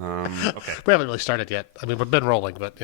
Okay. We haven't really started yet. I mean, we've been rolling, but,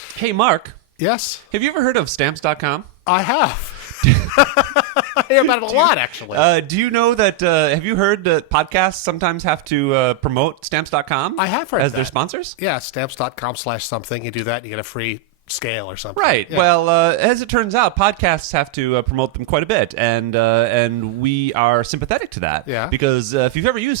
Hey, Mark, Yes, have you ever heard of Stamps.com? I have. I hear about it a lot, actually. Do you know that, have you heard that podcasts sometimes have to promote Stamps.com? I have heard as that. their sponsors? Yeah, stamps.com/something. You do that, you get a free scale or something. Right. Yeah. Well, as it turns out, podcasts have to promote them quite a bit, and we are sympathetic to that. Yeah. Because if you've ever used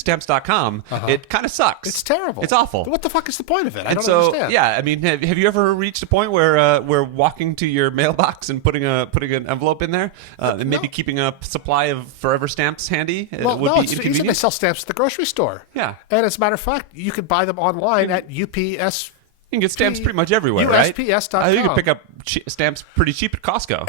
Stamps.com, it kind of sucks. It's terrible. It's awful. What the fuck is the point of it? I And don't so, understand. yeah, I mean, have you ever reached a point where walking to your mailbox and putting an envelope in there, and maybe keeping a supply of forever stamps handy Well, would no, be it's easy. inconvenient? They sell stamps at the grocery store. Yeah. And as a matter of fact, you can buy them online at UPS. You can get stamps pretty much everywhere, right? USPS.com. You can pick up stamps pretty cheap at Costco.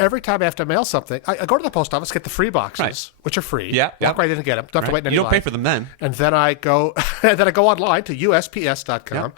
Every time I have to mail something, I go to the post office, get the free boxes, Right. which are free. Yeah, Walk right in and get them. Don't have to wait in any You don't pay line. for them then. And then I go, online to USPS.com,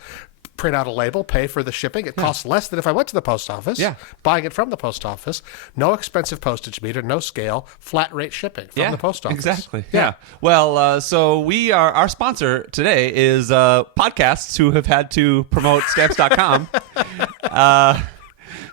print out a label, pay for the shipping. It costs less than if I went to the post office. Yeah. Buying it from the post office, no expensive postage meter, no scale, flat rate shipping from the post office. Exactly. Yeah. Well, so our sponsor today is podcasts who have had to promote Stamps.com.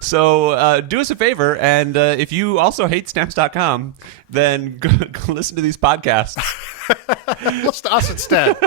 So do us a favor, and if you also hate Stamps.com, then go listen to these podcasts. Listen to us instead.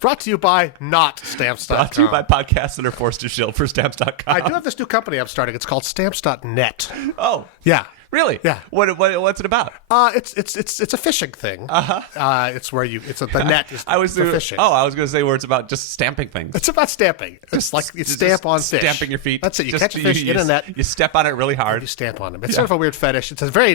Brought to you by not Stamps.com. Brought to you by podcasts that are forced to shield for Stamps.com. I do have this new company I'm starting. It's called Stamps.net. Oh. Yeah. Really? Yeah. What's it about? It's a fishing thing. It's where the net is for fishing. Oh, I was going to say where it's about just stamping things. It's about stamping. It's like you stamp on fish. Stamping your feet. That's it. You catch a fish in a net. You step on it really hard. You stamp on them. It's sort of a weird fetish. It's a very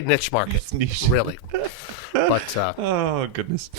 niche market. It's niche. Really. But oh, goodness.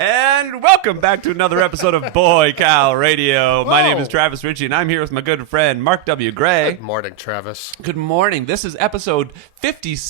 And welcome back to another episode of Boy Cow Radio. My name is Travis Ritchie, and I'm here with my good friend Mark W. Gray. good morning, Travis. Good morning. This is episode 57.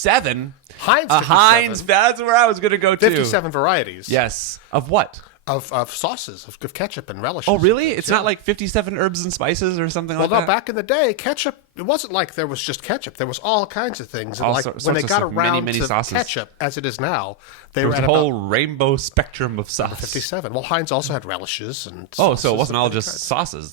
Heinz 57. Heinz, that's where I was going to go to. 57 varieties. Yes. Of what? Of sauces, of ketchup and relishes. Oh, really? It's not like 57 herbs and spices or something like Well, that? no, back in the day, ketchup, it wasn't like there was just ketchup. There was all kinds of things. And All like sorts when they of got stuff, around many to sauces. ketchup, as it is now, they There were was at a whole about rainbow spectrum of sauce. 57. Well, Heinz also had relishes and Oh, sauces so it wasn't of all different just kinds. sauces.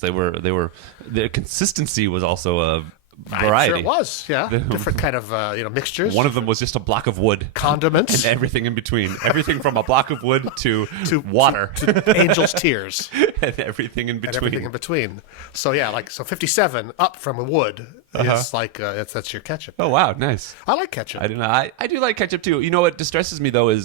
The consistency was also a I'm variety. sure it was, yeah. Different kind of mixtures. One of them was just a block of wood. Condiments. And everything in between. Everything from a block of wood to water. to angel's tears. And everything in And between. everything in between. So, yeah, 57 up from a wood is like, that's your ketchup. Oh, wow. Nice. I like ketchup. I don't know. I do like ketchup, too. You know what distresses me, though, is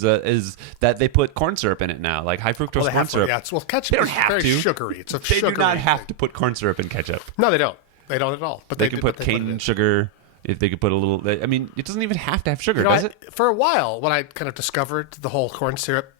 that they put corn syrup in it now, like high fructose Well, they corn have to, syrup. yeah. Ketchup They don't is have very to. sugary. It's a They sugary do not have thing. to put corn syrup in ketchup. No, they don't. They don't at all. But They they can do- put but they cane it in. sugar. If they could put a little... I mean, it doesn't even have to have sugar, You know, does it? for a while, when I kind of discovered the whole corn syrup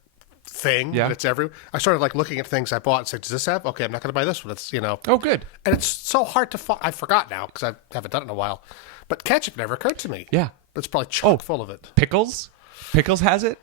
thing, Yeah. that it's everywhere, I started looking at things I bought and said, does this have? Okay, I'm not going to buy this one. It's, Oh, good. And it's so hard to find. I forgot now because I haven't done it in a while. But ketchup never occurred to me. Yeah. It's probably chock full of it. Pickles? Pickles has it?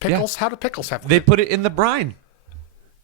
Pickles? How do pickles have They put it in the brine.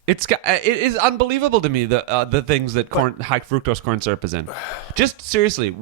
It is unbelievable to me the things that high fructose corn syrup is in. Just seriously,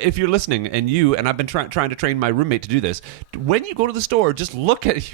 if you're listening and I've been trying to train my roommate to do this, when you go to the store, just look at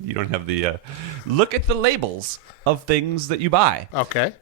you don't have the look at the labels of things that you buy. Okay.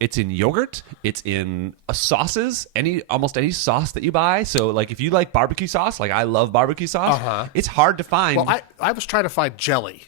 It's in yogurt. It's in sauces. Almost any sauce that you buy. So like if you like barbecue sauce, like I love barbecue sauce, it's hard to find. Well, I was trying to find jelly.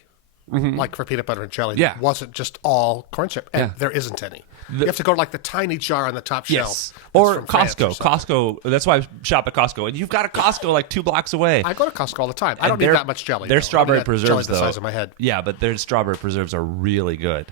Like for peanut butter and jelly, Yeah. that wasn't just all corn syrup, and Yeah. there isn't any. You have to go to the tiny jar on the top shelf. Yes. that's Or from France Costco. something. Costco. That's why I shop at Costco. And you've got a Costco like 2 blocks away. I go to Costco all the time. I And don't need their- that much jelly. Their though. strawberry I need that jelly preserves, the though. size of my head. Yeah, but their strawberry preserves are really good.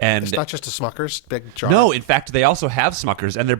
And It's not just a Smucker's big jar. no, in fact, they also have Smuckers, and they're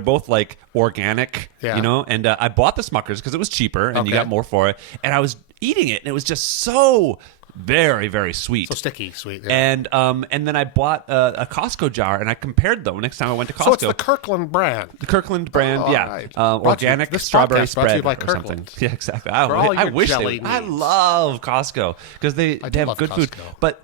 both like organic, Yeah. And I bought the Smuckers because it was cheaper, and you Okay. got more for it. And I was eating it, and it was just so very, very sweet. So sticky, sweet. Yeah. And then I bought a Costco jar, and I compared them next time I went to Costco. So it's the Kirkland brand. The Kirkland brand, Oh, yeah, right. organic This strawberry podcast brought to you spread by or something. Kirkland. Yeah, exactly. For all I your wish jelly I needs. love Costco because they have love good food, Costco. but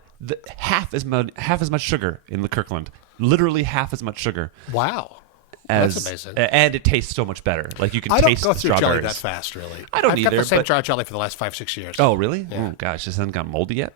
half as much sugar in the Kirkland. Literally half as much sugar. Wow. As, That's amazing. And it tastes so much better. Like you can I don't taste go the through jelly strawberries. that fast, really. I don't I've either, got the same but- jar of jelly for the last 5-6 years. Oh, really? Oh, gosh, this hasn't got moldy yet.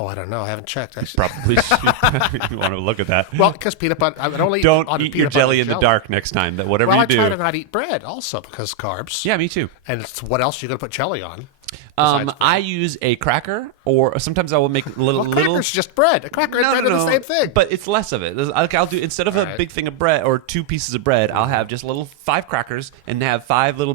Oh, I don't know. I haven't checked. Probably should. You want to look at that. Well, because peanut butter, I would only Don't on eat peanut your butter jelly and in the dark next time. That whatever Well, you I do. try to not eat bread also because carbs. Yeah, me too. And it's, what else are you going to put jelly on? besides bread? I use a cracker, or sometimes I will make little. Well, cracker's just bread. A cracker and bread are the same thing. But it's less of it. I'll do, instead of a big thing of bread or 2 pieces of bread, I'll have just 5 crackers and have 5 little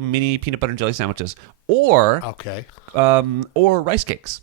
mini peanut butter and jelly sandwiches, or rice cakes.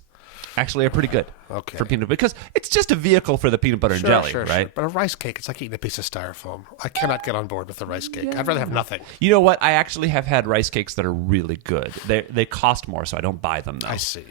Actually, are pretty good for peanut, because it's just a vehicle for the peanut butter and jelly, right? Sure. But a rice cake, it's like eating a piece of styrofoam. I cannot get on board with a rice cake. I'd rather have nothing. You know what? I actually have had rice cakes that are really good. They cost more, so I don't buy them though. I see.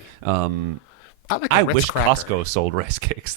I wish Costco sold rice cakes.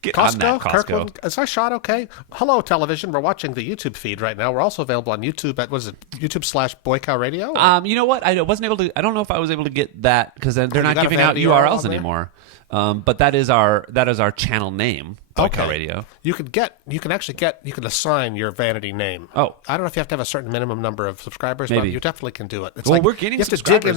Get on that, Costco. Kirkland, is our shot okay? Hello, television. We're watching the YouTube feed right now. We're also available on YouTube at, YouTube/Boycow Radio? You know what? I wasn't able to. I don't know if I was able to get that, because they're not giving out URLs anymore. But that is our channel name, Boycow Radio. You can assign your vanity name. Oh, I don't know if you have to have a certain minimum number of subscribers, maybe. but you definitely can do it. It's we're getting you have to dig in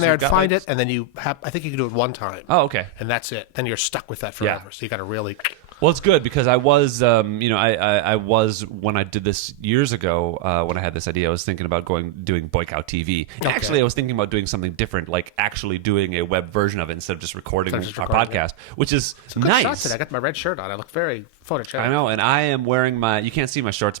there and find it, and then I think you can do it one time. Oh, okay. And that's it. Then you're stuck with that forever. Yeah. So you got to really. Well, it's good, because I was, I was, when I did this years ago, when I had this idea, I was thinking about doing Boycow TV. And actually, I was thinking about doing something different, like actually doing a web version of it instead of just recording our podcast, which is nice. Shot today. I got my red shirt on. I look very photogenic. I know, and I am wearing you can't see my shorts,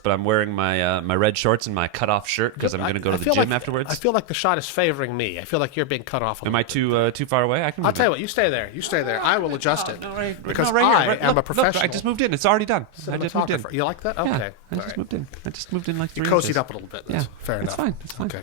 but I'm wearing my red shorts and my cut-off shirt, because I'm going to go to the gym afterwards. I feel like the shot is favoring me. I feel like you're being cut off. Am I too far away? I'll tell you what. You stay there. I will adjust it. Because I am a professional. Look, I just moved in. It's already done. I just moved in. You like that? Okay. Yeah, I just moved in. I just moved in like 3 You inches. cozied up a little bit. That's fair enough. It's fine. Okay.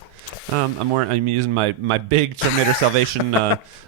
I'm using my big Terminator Salvation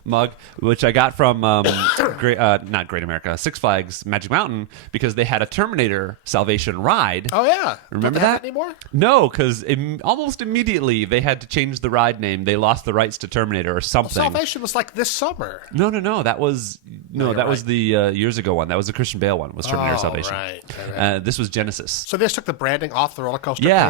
mug, which I got from not Great America, Six Flags Magic Mountain, because they had a Terminator Salvation ride. Oh yeah. Remember Don't they have that it anymore? No, because almost immediately they had to change the ride name. They lost the rights to Terminator or something. Salvation was like this summer. No. That was was the years ago one. That was the Christian Bale one. Was Terminator Salvation? Right. This was Genesis. So they just took the branding off the roller coaster. Yeah,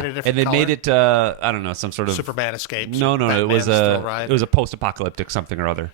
and they made it. I don't know, some sort of Superman escapes. No. It was a post-apocalyptic something or other.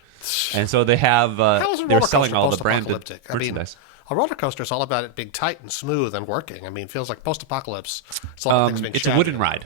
And so they have. They're selling all the branded merchandise. A roller coaster is all about it being tight and smooth and working. I mean, it feels like post-apocalypse. It's all things being It's a wooden ride.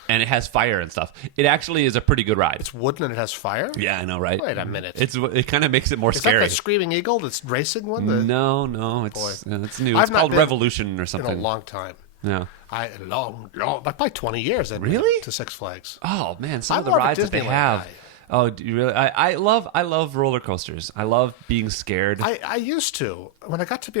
And it has fire and stuff. It actually is a pretty good ride. It's wooden and it has fire? Yeah, I know, right? Wait a minute. It kind of makes it more scary. Is that the Screaming Eagle that's racing one? No. It's new. It's called Revolution or something. In a long time. Yeah. By 20 years. Really? To Six Flags. Oh, man. Some of the rides that they have. Guy. Oh, do you really? I love roller coasters. I love being scared. I used to. When I got to be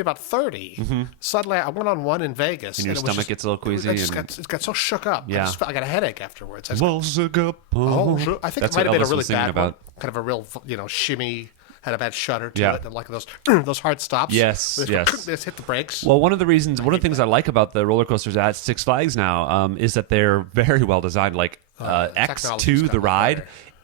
about 30, suddenly I went on one in Vegas. And your stomach gets a little queasy. It got so shook up. Yeah. I got a headache afterwards. I think That's it might have been a Elvis really was singing bad about. one. Kind of a real, shimmy. Had a bad shudder to it, and like those hard stops. Yes. They just hit the brakes. Well, one of the things I like about the roller coasters at Six Flags now is that they're very well designed. Like X2, the ride,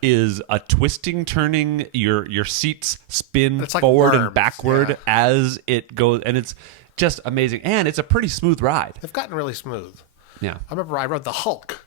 is a twisting, turning. Your seats spin forward and backward as it goes, and it's just amazing. And it's a pretty smooth ride. They've gotten really smooth. Yeah, I remember I rode the Hulk.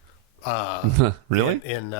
Really? In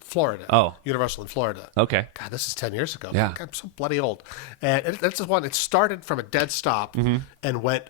Florida. Oh. Universal in Florida. Okay. God, this is 10 years ago. Yeah. I'm so bloody old. And this is one. It started from a dead stop and went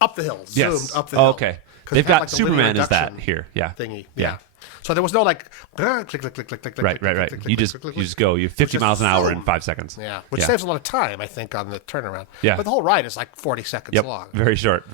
up the hill. Zoomed up the hill. Okay. They've got Superman is that here. Yeah. Thingy. Yeah. So there was no click, click, click, click, click, click. Right. You just go. You're 50 miles an hour in 5 seconds. Yeah. Which saves a lot of time, I think, on the turnaround. Yeah. But the whole ride is like 40 seconds long. Very short.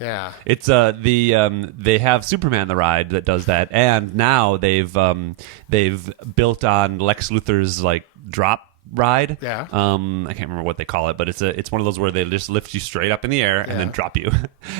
Yeah. It's they have Superman the ride that does that, and now they've built on Lex Luthor's like drop ride. Yeah. I can't remember what they call it, but it's one of those where they just lift you straight up in the air and then drop you.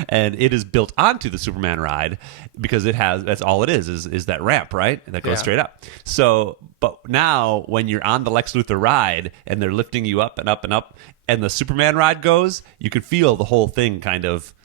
And it is built onto the Superman ride because that's all it is that ramp, right? That goes straight up. So, but now when you're on the Lex Luthor ride and they're lifting you up and up and up, and the Superman ride goes, you can feel the whole thing kind of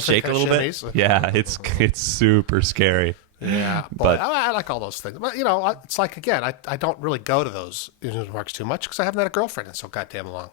shake a little bit. Yeah, it's super scary. Yeah, but I like all those things. But, it's like, again, I don't really go to those amusement parks too much because I haven't had a girlfriend in so goddamn long.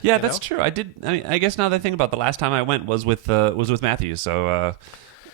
Yeah, that's true. I guess now that I think about it, the last time I went was with Matthew. So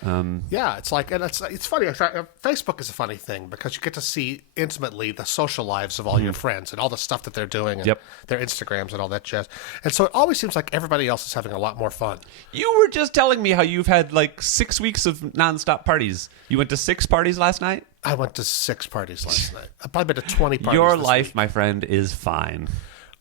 Yeah, it's like, and it's funny. Facebook is a funny thing because you get to see intimately the social lives of all your friends and all the stuff that they're doing and their Instagrams and all that jazz. And so it always seems like everybody else is having a lot more fun. You were just telling me how you've had like 6 weeks of nonstop parties. You went to 6 parties last night? I went to 6 parties last night. I've probably been to 20 parties. Your this life, week. my friend, is fine.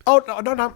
Oh, no.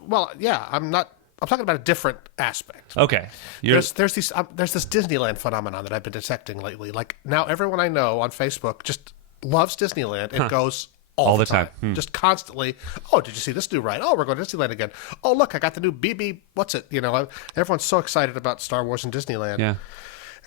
Well, yeah, I'm not. I'm talking about a different aspect. Okay. There's this Disneyland phenomenon that I've been detecting lately. Like now, everyone I know on Facebook just loves Disneyland and goes all the time. Just constantly. Oh, did you see this new ride? Oh, we're going to Disneyland again. Oh, look, I got the new BB. What's it? Everyone's so excited about Star Wars and Disneyland. Yeah.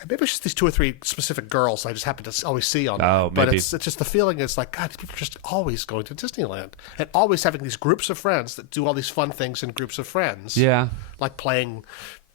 And maybe it's just these 2 or 3 specific girls I just happen to always see on there. Oh, but maybe. it's just the feeling is like, God, people are just always going to Disneyland and always having these groups of friends that do all these fun things in groups of friends. Yeah. Like playing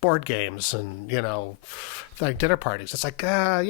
board games and, like dinner parties. It's like, I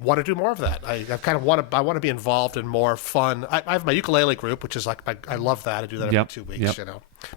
want to do more of that. I kind of want to be involved in more fun. I have my ukulele group, which is like I love that. I do that every 2 weeks.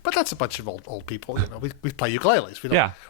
But that's a bunch of old people. We play ukuleles.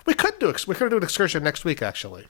We could do an excursion next week. Actually,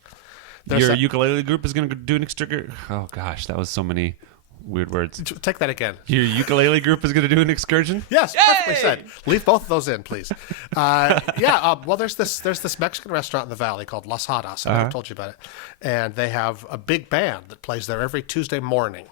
Your ukulele group is going to do an excursion. Oh gosh, that was so many weird words. Take that again. Your ukulele group is going to do an excursion. Yes, perfectly said. Leave both of those in, please. Well, there's this Mexican restaurant in the Valley called Las Hadas. I never told you about it, and they have a big band that plays there every Tuesday morning,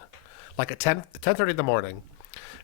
like at 10:30 in the morning.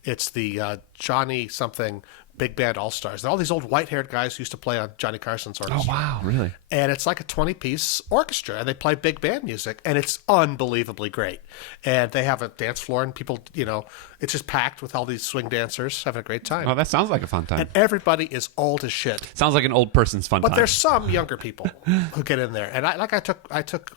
It's the Johnny something Big Band All Stars. They're all these old white-haired guys who used to play on Johnny Carson's orchestra. Oh wow, really? And it's like a 20-piece orchestra, and they play big band music, and it's unbelievably great. And they have a dance floor, and people, it's just packed with all these swing dancers having a great time. Oh, that sounds like a fun time. And everybody is old as shit. Sounds like an old person's fun time. But there's some younger people who get in there. And I took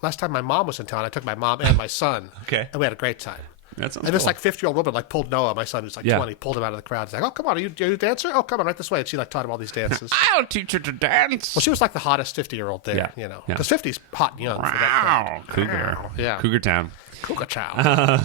last time my mom was in town, I took my mom and my son. Okay. And we had a great time. That sounds and this cool. 50-year-old woman pulled Noah, my son, who's 20, pulled him out of the crowd. He's like, "Oh, come on, are you a dancer? Oh, come on, right this way." And she taught him all these dances. I'll teach you to dance. Well, she was like the hottest 50-year-old there, because 50's hot and young. For that crowd. Cougar. Yeah. Cougar Town. Cougar Chow.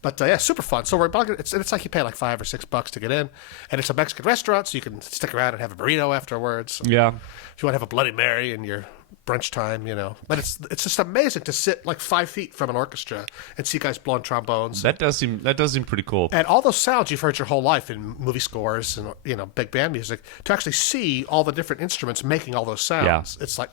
But super fun. So it's like you pay like $5 or $6 to get in, and it's a Mexican restaurant, so you can stick around and have a burrito afterwards. Yeah. If you want to have a Bloody Mary in your brunch time, But it's just amazing to sit like 5 feet from an orchestra and see guys blowing trombones. That does seem pretty cool. And all those sounds you've heard your whole life in movie scores and big band music, to actually see all the different instruments making all those sounds. Yeah. It's like,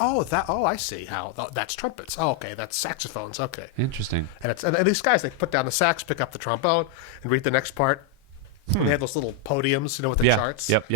I see how that's trumpets. Oh, okay, that's saxophones. Okay. Interesting. And these guys, they put down the sax, pick up the trombone, and read the next part. And they have those little podiums, with the charts. Yep.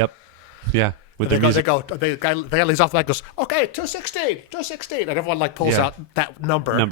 Yeah. The guy leads off the mic, goes, "Okay, 216, and everyone pulls out that number. And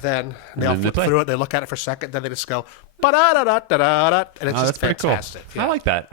then they all flip through it. They look at it for a second, then they just go, ba-da-da-da-da-da-da, and it's just fantastic. Cool. Yeah. I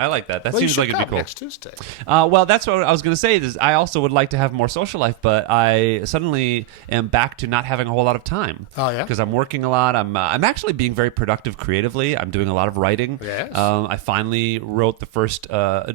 like that. That seems like it'd be cool. Next Tuesday. Well, that's what I was going to say. Is I also would like to have more social life, but I suddenly am back to not having a whole lot of time. Oh yeah, because I'm working a lot. I'm actually being very productive creatively. I'm doing a lot of writing. Yes. I finally wrote the first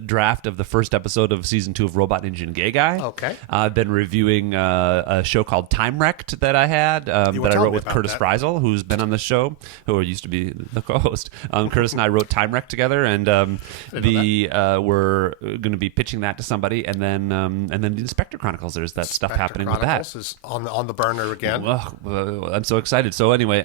draft of the first episode of season 2 of Robot Ninja and Gay Guy. Okay. I've been reviewing a show called Time Wrecked that I had that I wrote with Curtis Freisel, who's been on the show, who used to be the co-host. Curtis and I wrote Time Wrecked together, and we're going to be pitching that to somebody, and then the Spectre Chronicles. There's that stuff happening with that. Is on the burner again. I'm so excited. So anyway,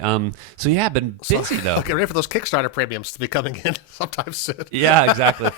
I've been busy though. Get ready for those Kickstarter premiums to be coming in sometime soon. Yeah, exactly.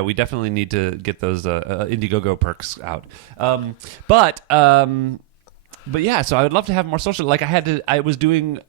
We definitely need to get those Indiegogo perks out. But yeah, so I would love to have more social. I was doing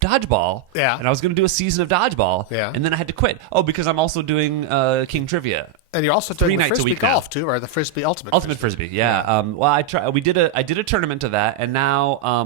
dodgeball, and I was going to do a season of dodgeball, and then I had to quit. Oh, because I'm also doing King Trivia. And you're also doing the Frisbee golf too, or the Frisbee Ultimate Frisbee. Yeah. I did a tournament of that, and now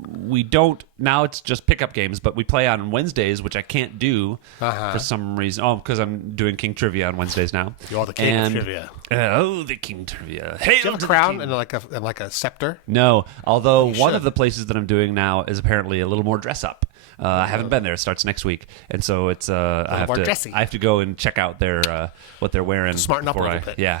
we don't. Now it's just pickup games, but we play on Wednesdays, which I can't do for some reason. Oh, because I'm doing King Trivia on Wednesdays now. You're the King of Trivia. The King Trivia. Hey, do you have a crown and like a scepter? No, although one of the places that I'm doing now is apparently a little more dress up. I haven't been there. It starts next week, and so it's I have to go and check out their what they're wearing. Smarten up a little bit. Yeah,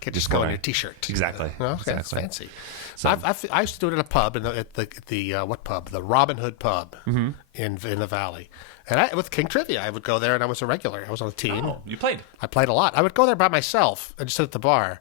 can't just go in your t-shirt. Exactly. Okay, exactly. That's fancy. So I used to do it in a pub at the what pub? The Robin Hood pub in the Valley. And with King Trivia, I would go there, and I was a regular. I was on the team. Oh, you played? I played a lot. I would go there by myself and just sit at the bar.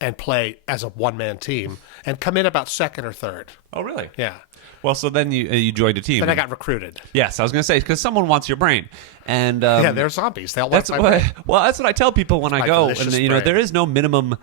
and play as a one-man team and come in about second or third. Oh, really? Yeah. Well, so then you joined a team. Then I got recruited. Yes, I was going to say, because someone wants your brain. And Yeah, they're zombies. They all want that's my brain. well, that's what I tell people when I go. And delicious you know, brain. there is no minimum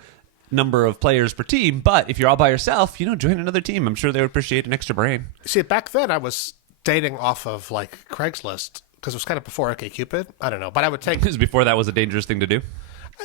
number of players per team, but if you're all by yourself, you know, join another team. I'm sure they would appreciate an extra brain. See, back then I was dating off of like Craigslist because it was kind of before OkCupid. I don't know, but I would take. Because before that was a dangerous thing to do.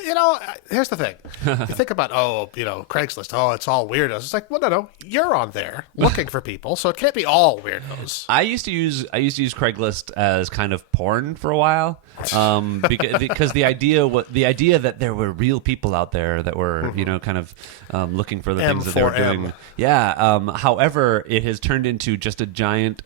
You know, here's the thing. You think about, Craigslist. Oh, it's all weirdos. It's like, well, no. You're on there looking for people, so it can't be all weirdos. I used to use Craigslist as kind of porn for a while, because the idea that there were real people out there that were kind of looking for the things that they were doing. Yeah. However, it has turned into just a giant.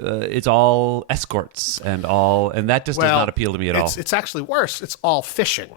It's all escorts and that just does not appeal to me at all. It's actually worse. It's all phishing.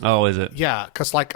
Oh, is it? Yeah, because like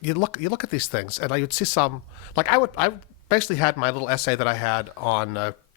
you look at these things, and I would see some like I basically had my little essay that I had on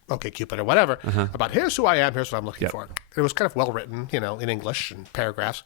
OkCupid or whatever about here's who I am, here's what I'm looking for. It was kind of well written, in English and paragraphs.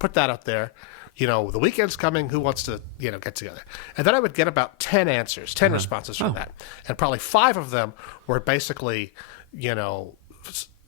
Put that out there. The weekend's coming. Who wants to get together? And then I would get about 10 answers, 10 responses from that, and probably 5 of them were basically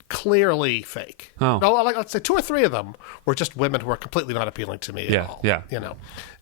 clearly fake. Oh. No, let's say 2 or 3 of them were just women who were completely not appealing to me at all. Yeah.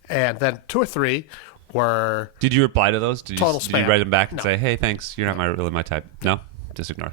And then 2 or 3 were Did you reply to those? Did you spam. write them back and No. say, "Hey, thanks, you're not really my type"? No, just ignore.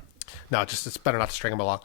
no, just it's better not to string them along.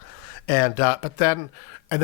And but then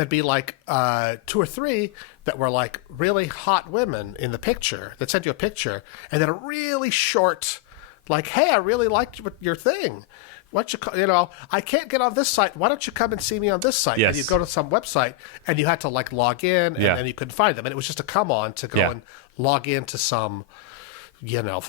be like 2 or 3 that were like really hot women in the picture that sent you a picture, and then a really short, like, "Hey, I really liked your thing. Why don't you, I can't get on this site. Why don't you come and see me on this site?" Yes. And you go to some website, and you had to like log in, and then you couldn't find them, and it was just a come on to go and log into some,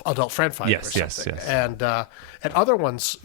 adult friend finder or something. Yes. And other ones,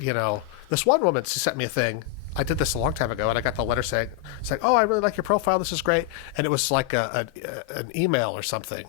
this one woman, she sent me a thing. I did this a long time ago, and I got the letter saying, "Oh, I really like your profile. This is great." And it was like an email or something,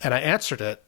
and I answered it.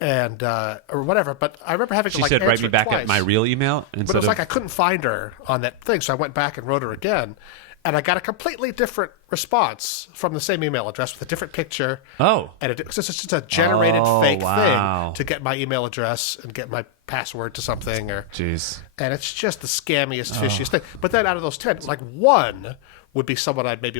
And or whatever, but I remember having to She said, answer "Write me it back twice. at my real email." But it was like I couldn't find her on that thing, so I went back and wrote her again, and I got a completely different response from the same email address with a different picture. Oh, And it's just a generated fake wow. thing to get my email address and get my password to something, jeez. and it's just the scammiest, fishiest thing. But then out of those 10, like one would be someone I'd maybe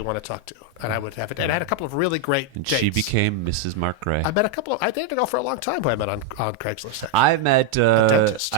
want to talk to, and I would have it. And I had a couple of really great dates. She became Mrs. Mark Gray. I dated a girl for a long time who I met on Craigslist. Actually. I met dentist.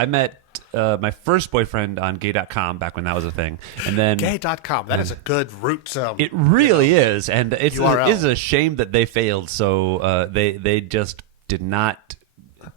my first boyfriend on gay.com back when that was a thing. And then Gay.com. That is a good root. it really is. And it URL. is a shame that they failed. So they just did not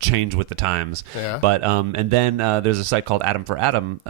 change with the times. Yeah. But and then there's a site called Adam for Adam,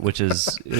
which it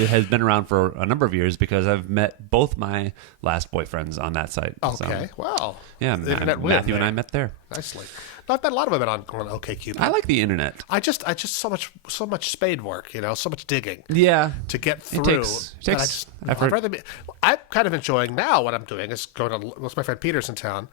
has been around for a number of years because I've met both my last boyfriends on that site. Okay. So, wow. yeah, The internet win Matthew and there. I met there. Nicely. No, I've met a lot of women on OkCupid. I like the internet. I just so much spade work, so much digging. Yeah. To get through. takes that effort. I'm kind of enjoying now what I'm doing is going to, my friend Peter's in town,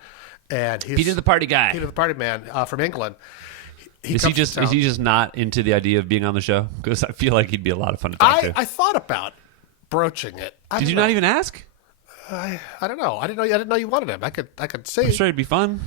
and he's Peter the party guy. Peter the party man from England. Is he just not into the idea of being on the show? Because I feel like he'd be a lot of fun to talk to. I thought about broaching it. Did you not even ask? I don't know. I didn't know you wanted him. I could see. I'm sure it'd be fun.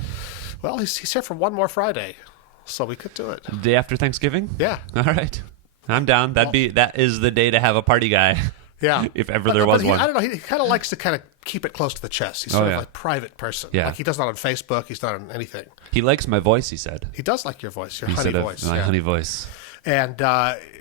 Well, he's here for one more Friday, so we could do it. The day after Thanksgiving? Yeah. All right. I'm down. That is the day to have a party guy. Yeah. If ever there was one. I don't know. He kind of likes to kind of keep it close to the chest. He's sort of like a private person. Yeah. Like he does not on Facebook. He's not on anything. He likes my voice, he said. He does like your voice, your He honey said voice. my honey voice. And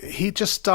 he just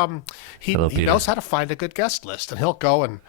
he Hello, Peter. knows how to find a good guest list, and he'll go and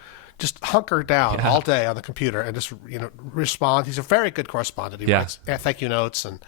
just hunker down all day on the computer and just respond. He's a very good correspondent. He writes thank you notes and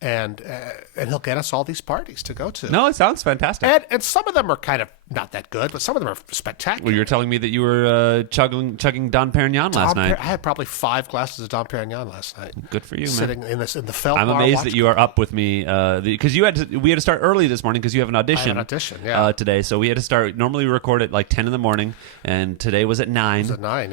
he'll get us all these parties to go to. No, it sounds fantastic. And some of them are kind of not that good, but some of them are spectacular. Well, you were telling me that you were chugging Don Perignon last night. I had probably 5 glasses of Dom Perignon last night. Good for you, man. Sitting in the Felt I'm bar amazed watching. that you are up with me because we had to start early this morning because you have an audition. I have an audition, yeah. Today, so we had to start. Normally we record at like 10 in the morning, and today was at 9. It was at 9,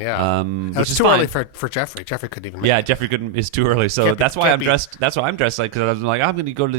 yeah. It which was is too fine. early for Jeffrey. Jeffrey couldn't even make Yeah, it. Jeffrey couldn't. Is too early, so that's why I'm be- dressed. That's why I'm dressed like because I was like I'm going to go to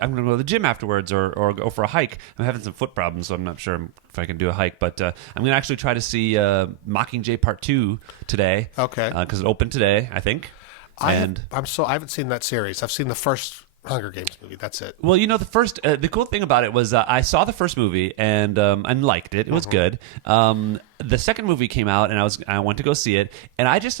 the gym afterwards or go for a hike. I'm having some foot problems, so I'm not sure if I can do a hike. But I'm going to actually try to see Mockingjay Part 2 today. Okay. Because it opened today, I think. I And haven't seen that series. I've seen the first Hunger Games movie. That's it. well, the cool thing about it was I saw the first movie and liked it. It was good. The second movie came out and I went to go see it, and I just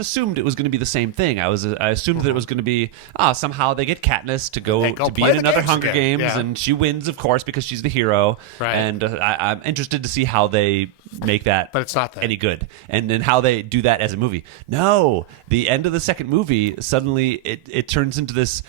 assumed it was going to be the same thing. I assumed that it was going to be somehow they get Katniss to go to be play in the another games Hunger again. Games, Yeah. and she wins, of course, because she's the hero. Right. And I'm interested to see how they make that, But it's not that. any good, and then how they do that as a movie. No, the end of the second movie suddenly it turns into this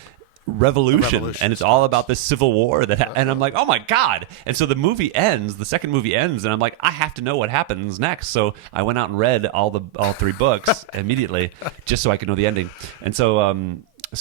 revolution, and it's all about this civil war and I'm like, oh my god. And so the second movie ends, and I'm like, I have to know what happens next. So I went out and read all 3 books immediately, just so I could know the ending. And so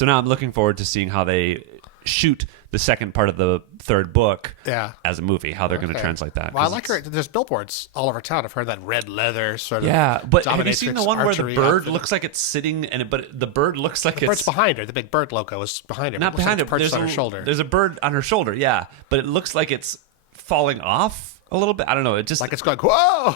now I'm looking forward to seeing how they shoot the second part of the third book as a movie, how they're going to translate that. Well, I like her. There's billboards all over town. I've heard that red leather sort of. Yeah, but have you seen the one where the bird outfit. looks like it's sitting, but the bird looks like The bird's it's behind her. The big bird logo is behind her. not It looks behind like her. it's perched on her shoulder. There's a bird on her shoulder, yeah, but it looks like it's falling off a little bit. I don't know. It just Like it's going, whoa!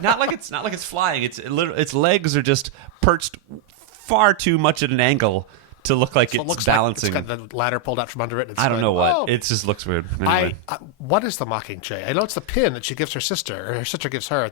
not like it's flying. Its legs are just perched far too much at an angle to look like So it it's looks balancing. Like it's got the ladder pulled out from under it. And it's I don't going, know whoa. what. It just looks weird. Anyway. What is the Mockingjay? I know it's the pin that she gives her sister, or her sister gives her.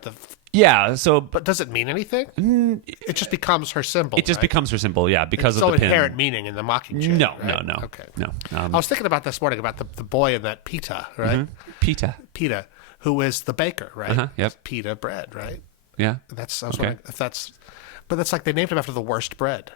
Yeah. So, But does it mean anything? It just becomes her symbol. it just right? becomes her symbol. Yeah, because It's of no the pin. inherent meaning in the Mockingjay. No, right? no. Okay. No. I was thinking about this morning about the boy in that pita, right? Pita. Pita, who is the baker, right? Uh-huh, yep. It's pita bread, right? Yeah. I was wondering if that's, but that's like they named him after the worst bread.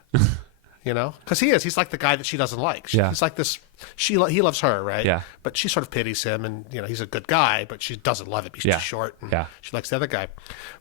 You know, because he's like the guy that she doesn't like. He's like this. He loves her, right? Yeah. But she sort of pities him, and he's a good guy, but she doesn't love him. He's too short. And she likes the other guy.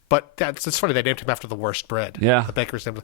But it's funny they named him after the worst bread. Yeah. The baker's name.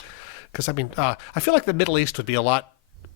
Because I feel like the Middle East would be a lot.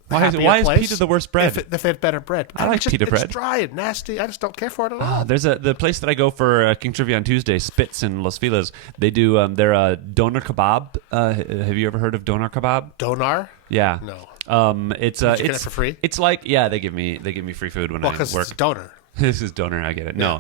Why is pita the worst bread? If they had better bread. I like pita bread. It's dry and nasty. I just don't care for it at all. There's the place that I go for King Trivia on Tuesday, Spitz in Los Feliz. They do their doner kebab. Have you ever heard of doner kebab? Donar? Yeah. No. It's Did you get it for free? It's like they give me free food when I Because work. it's donor. This is donor. I get it. No.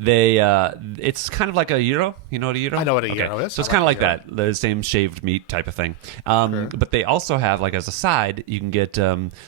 It's kind of like a gyro. You know what a gyro? I know what a gyro is. So it's I kind of like like that, the same shaved meat type of thing. But they also have, like, as a side, you can get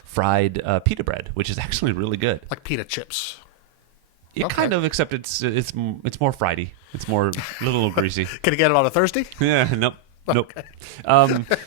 fried pita bread, which is actually really good. Like pita chips. Kind of, except it's more friedy. It's more a little greasy. Can you get it on a Thursday? Yeah. Nope.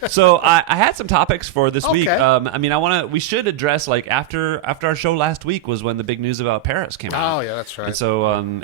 So I had some topics for this week. Okay. We should address, like, after our show last week was when the big news about Paris came out. Oh yeah, that's right. And so and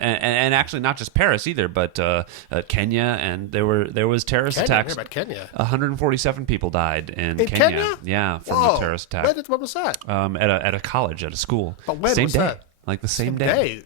actually not just Paris either, but Kenya, and there was terrorist attacks. About Kenya. 147 people died in Kenya? Yeah, from a terrorist attack. When was that? At a college, at a school. But when same was day. that? Like the same day.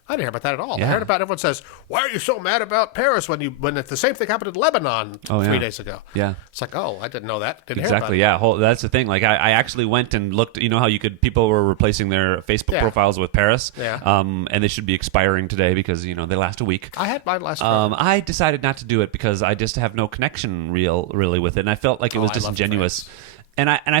I didn't hear about that at all. Yeah. I heard about everyone says, "Why are you so mad about Paris when the same thing happened in Lebanon 3 days ago?" Yeah. It's like, oh, I didn't know that. Didn't Exactly. hear about That's the thing. Like, I actually went and looked. You know how people were replacing their Facebook profiles with Paris. Yeah. And they should be expiring today because they last a week. I had mine last. I decided not to do it because I just have no connection really with it, and I felt like it was I love disingenuous. And I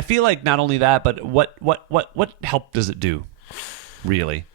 feel like not only that, but what help does it do, really?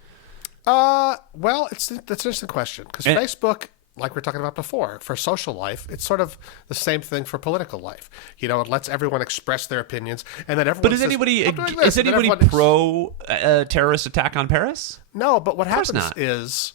Well, that's an interesting question because Facebook, like we were talking about before, for social life, it's sort of the same thing for political life. It lets everyone express their opinions, and then everyone. But is anybody pro terrorist attack on Paris? No, but what happens not. is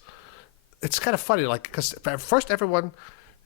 it's kind of funny, like because at first everyone,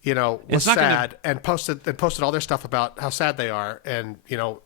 was sad and posted all their stuff about how sad they are and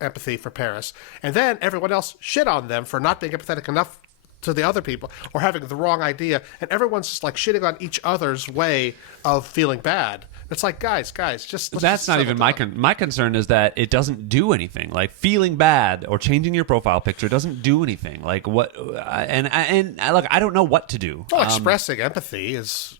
empathy for Paris, and then everyone else shit on them for not being empathetic enough to the other people or having the wrong idea, and everyone's just like shitting on each other's way of feeling bad. It's like, guys, just that's not even my concern is that it doesn't do anything. Like, feeling bad or changing your profile picture doesn't do anything. Like, what? And look, I don't know what to do. Well, expressing empathy is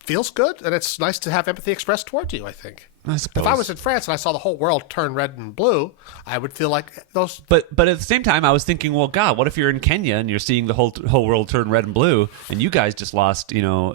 feels good, and it's nice to have empathy expressed toward you, I think. I suppose. If I was in France and I saw the whole world turn red and blue, I would feel like those. But at the same time, I was thinking, well, God, what if you're in Kenya and you're seeing the whole world turn red and blue, and you guys just lost, more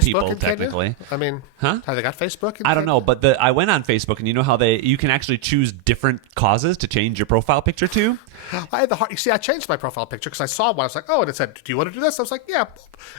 people technically? Kenya? I mean, have they got Facebook? I don't know, but I went on Facebook, and you know how you can actually choose different causes to change your profile picture to. I had the heart. You see, I changed my profile picture because I saw one. I was like, oh, and it said, "Do you want to do this?" I was like, "Yeah,"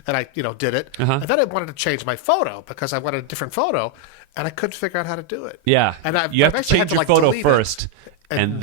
and I, did it. And then I wanted to change my photo because I wanted a different photo, and I couldn't figure out how to do it. Yeah, and you have to eventually change had your like, photo delete first, it, and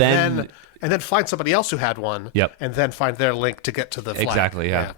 then find somebody else who had one. Yep. And then find their link to get to the flag. Exactly. Yeah.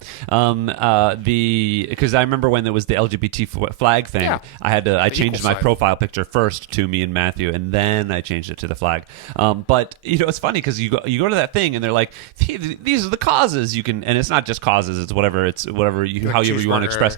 Because I remember when there was the LGBT flag thing, Yeah. I changed my sign. profile picture first to me and Matthew, and then I changed it to the flag. But it's funny because you go to that thing and they're like, these are the causes you can, and it's not just causes, it's whatever however you want to express.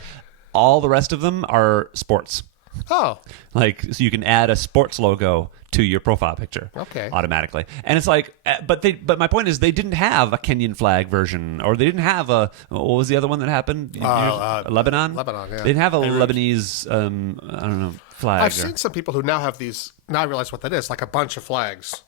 All the rest of them are sports. Oh. So you can add a sports logo to your profile picture, automatically, and it's like, but my point is they didn't have a Kenyan flag version, or they didn't have what was the other one that happened? Lebanon. Lebanon, yeah. They didn't have a Lebanese, I don't know, flag. I've seen some people who now have these. Now I realize what that is, like a bunch of flags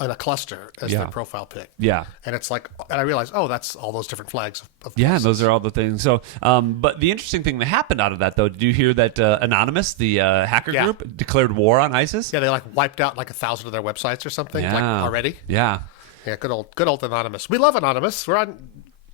in a cluster as their profile pic. Yeah. And it's like, and I realized, that's all those different flags of yeah, and those are all the things. So, but the interesting thing that happened out of that, though, did you hear that Anonymous, the hacker group, declared war on ISIS? Yeah, they wiped out 1,000 of their websites or something already. Yeah. Yeah, good old Anonymous. We love Anonymous. We're on.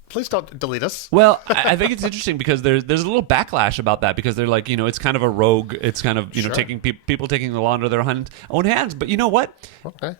Please don't delete us. Well, I think it's interesting because there's a little backlash about that because they're like, it's kind of a rogue. It's kind of taking people taking the law into their own hands. But you know what? Okay.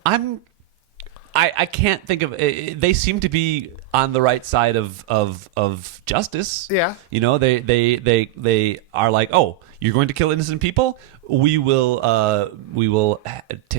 I can't think of. They seem to be on the right side of justice. Yeah. They are like, oh, you're going to kill innocent people. We will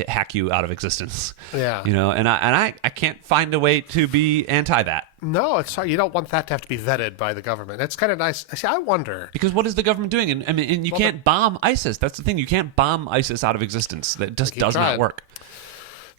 hack you out of existence. Yeah. And I can't find a way to be anti that. No, it's hard. You don't want that to have to be vetted by the government. It's kind of nice. See, I wonder because what is the government doing? And you can't bomb ISIS. That's the thing. You can't bomb ISIS out of existence. That just does not work.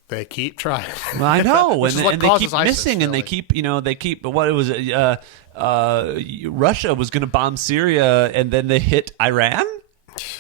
They keep trying. Well, I know, and they keep ISIS, missing, really. and they keep what it was. Russia was going to bomb Syria, and then they hit Iran.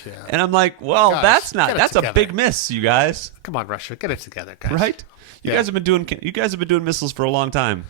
Yeah. And I'm like, well, Guys, that's a big miss, you guys. Come on, Russia, get it together, guys. Right? You guys have been doing missiles for a long time.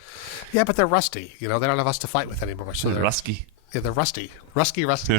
Yeah, but they're rusty. They don't have us to fight with anymore. So they're rusty. Yeah, they're rusty. Rusty Ruskies.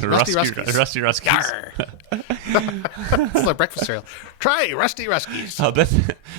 It's like breakfast cereal. Try Rusty Ruskies.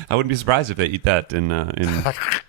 I wouldn't be surprised if they eat that in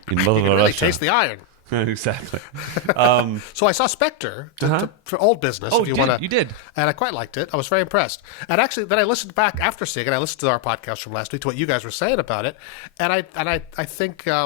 really taste the iron. Exactly. So I saw Spectre for old business. Oh, if you did. And I quite liked it. I was very impressed. And actually, then I listened back after seeing it. I listened to our podcast from last week to what you guys were saying about it. And I think you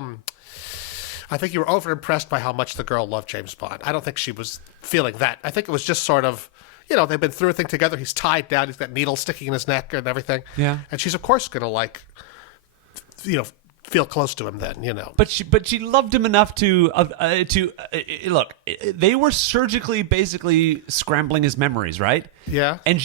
were overimpressed by how much the girl loved James Bond. I don't think she was feeling that. I think it was just sort of, they've been through a thing together. He's tied down. He's got needles sticking in his neck and everything. Yeah. And she's, of course, going to, feel close to him then, But she loved him enough to look. They were surgically, basically scrambling his memories, right? Yeah. And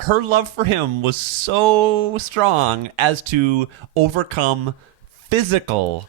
her love for him was so strong as to overcome physical.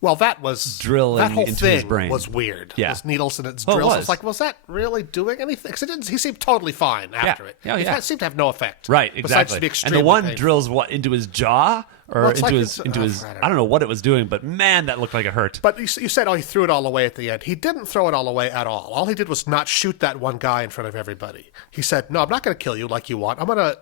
Well, that was drilling that whole into thing his brain. Was weird. Yeah, his needles and its Well, drills. it I was like, was that really doing anything? Because he seemed totally fine after it. It seemed to have no effect. Right, Besides exactly. to be And extremely the one painful. drills into his jaw or into his. I don't know what it was doing, but man, that looked like it hurt. But you said, he threw it all away at the end. He didn't throw it all away at all. All he did was not shoot that one guy in front of everybody. He said, "No, I'm not going to kill you like you want. I'm going to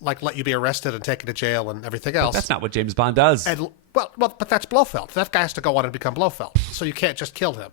let you be arrested and taken to jail and everything else." But that's not what James Bond does. And but that's Blofeld. That guy has to go on and become Blofeld. So you can't just kill him.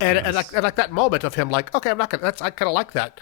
And like that moment of him, okay, I'm not going to. I kind of like that.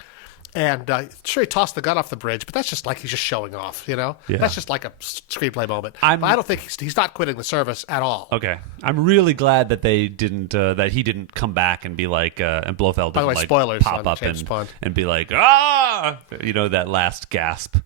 And sure, he tossed the gun off the bridge, but that's just like he's just showing off, Yeah. That's just like a screenplay moment. But I don't think he's not quitting the service at all. Okay, I'm really glad that they didn't that he didn't come back and be like and Blofeld By the didn't way, spoilers pop on up James Bond. and be like that last gasp.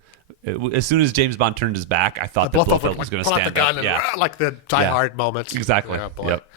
As soon as James Bond turned his back, I thought that Blofeld was going to stand out the gun up. and like the Die Hard moment. Exactly. Oh, boy. Yep.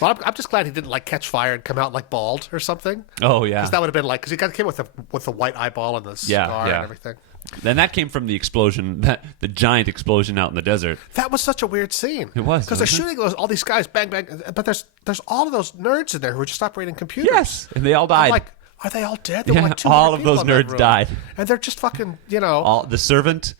Well, I'm just glad he didn't catch fire and come out bald or something. Oh yeah, because that would have been because he came with the white eyeball and the scar and everything. Then that came from the explosion, the giant explosion out in the desert. That was such a weird scene. It was because they're shooting all these guys, bang bang, but there's all of those nerds in there who are just operating computers. Yes, and they all died. I'm like, are they all dead? There were like 200 all of those nerds died, and they're just fucking all the servant,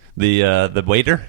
the waiter.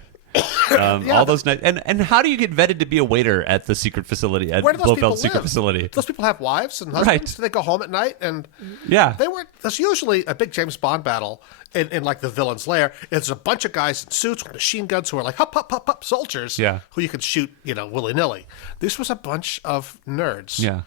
All those nights. And how do you get vetted to be a waiter at the secret facility, at Where do those people Blofeld's secret live? facility? Those people have wives and husbands. Right. Do they go home at night? And Yeah. they weren't. There's usually a big James Bond battle in like the villain's lair. There's a bunch of guys in suits with machine guns who are like hup, hup, hup, hup soldiers. Yeah. Who you can shoot, willy nilly. This was a bunch of nerds. Yeah.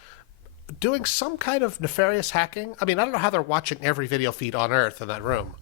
Doing some kind of nefarious hacking. I mean, I don't know how they're watching every video feed on Earth in that room,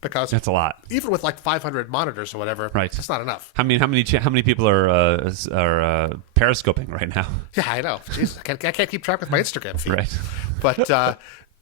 because That's a lot. even with like 500 monitors or whatever, Right. it's not enough. How many people are periscoping right now? Yeah, I know. Jesus, I can't keep track with my Instagram feed. Right. But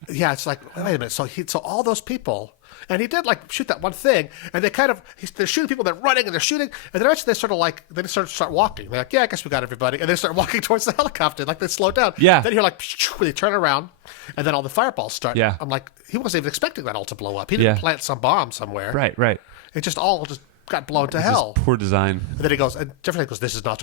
yeah, it's like, wait a minute. So all those people, and he did like shoot that one thing, and they kind of they're shooting people, they're running and they're shooting, and then eventually they sort of like start walking. They're like, yeah, I guess we got everybody, and they start walking towards the helicopter, like they slow down. Yeah. Then you're like, when they turn around, and then all the fireballs start. Yeah. I'm like, he wasn't even expecting that all to blow up. He didn't Yeah. plant some bomb somewhere. Right. It just all got blown to hell. Just poor design. And then he goes, and Jeffrey goes, this is not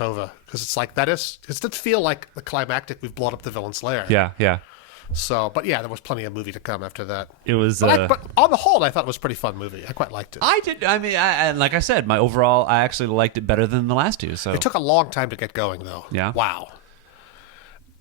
over. Because it's like, it didn't feel like the climactic, we've blown up the villain's lair. Yeah. So, but yeah, there was plenty of movie to come after that. It was. But on the whole, I thought it was a pretty fun movie. I quite liked it. I did. I mean, and like I said, I actually liked it better than the last two. So It took a long time to get going, though. Yeah. Wow.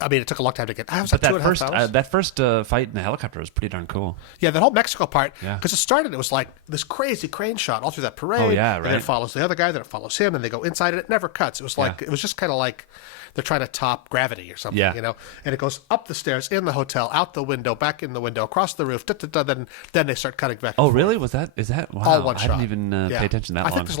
I mean, it took a long time to get. I was like But 2.5 hours. that first fight in the helicopter was pretty darn cool. Yeah, that whole Mexico part. Yeah. Because it was like this crazy crane shot all through that parade. Oh, yeah, And then it right. follows the other guy, then it follows him, and they go inside, and it never cuts. It was like Yeah. it was just kind of like they're trying to top gravity or something, Yeah. And it goes up the stairs, in the hotel, out the window, back in the window, across the roof. Then they start cutting back. Oh, and forth. really? Is that? Wow. All one I shot. didn't even Yeah. pay attention that I long. think there's a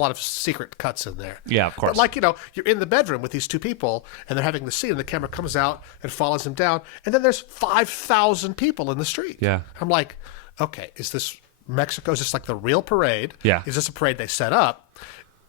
lot of secret cuts in there. Yeah, of course. But like, you're in the bedroom with these two people, and they're having the scene, and the camera comes out and follows them down, and then there's 5,000 people in the street. Yeah. I'm like, okay, is this Mexico? Is this like the real parade? Yeah. Is this a parade they set up?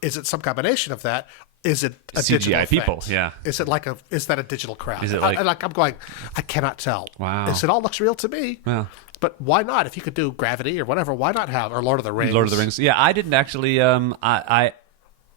Is it some combination of that? Is it a CGI digital effect? people, yeah. Is that a digital crowd? Is it like- I'm going, I cannot tell. Wow. It all looks real to me. Yeah. But why not? If you could do Gravity or whatever, why not have, or Lord of the Rings? Lord of the Rings. Yeah, I didn't actually.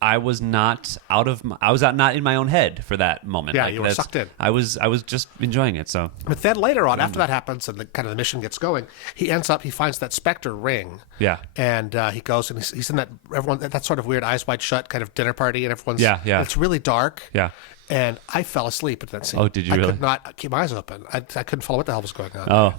I was not I was not in my own head for that moment. Yeah, you were that's- sucked in. I was just enjoying it. So But then later on, after that happens and the mission gets going, he finds that Spectre ring. Yeah. And he goes and he's in that sort of weird Eyes Wide Shut kind of dinner party, and everyone's Yeah. It's really dark. Yeah. And I fell asleep at that scene. Oh, did you I really? could not keep my eyes open. I couldn't follow what the hell was going on. oh,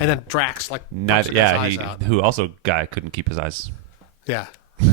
And then Drax pokes not the guy's yeah. eyes out. Who also guy couldn't keep his eyes. Yeah.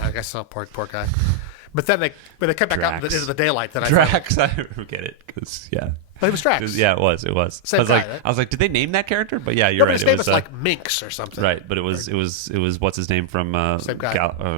I guess so. Poor guy. But then they come back out Drax. into the daylight. Then Drax, I get it because yeah. But it was Drax. 'Cause, yeah, it was. Same I was guy, like, right? I was like, did they name that character? But yeah, No, you're but right. his It name was is like Minx or something. right, but it was what's his name from Same guy.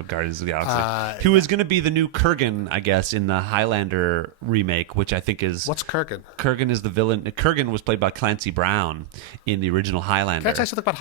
Guardians of the Galaxy, who is going to be the new Kurgan, I guess, in the Highlander remake, which I think is What's Kurgan? Kurgan is the villain. Kurgan was played by Clancy Brown in the original Highlander. Can I tell you something about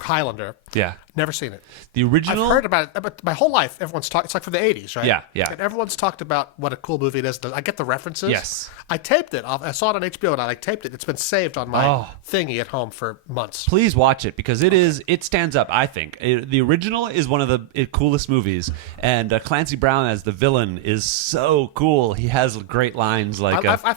Highlander? Yeah, Never seen it. the original. I've heard about it, but my whole life, everyone's talked. It's like from the 80s, right? Yeah. And everyone's talked about what a cool movie it is. I get the references. Yes. I taped it. I saw it on HBO, and I taped it. It's been saved on my thingy at home for months. Please watch it because it stands up. I think the original is one of the coolest movies, and Clancy Brown as the villain is so cool. He has great lines like. I've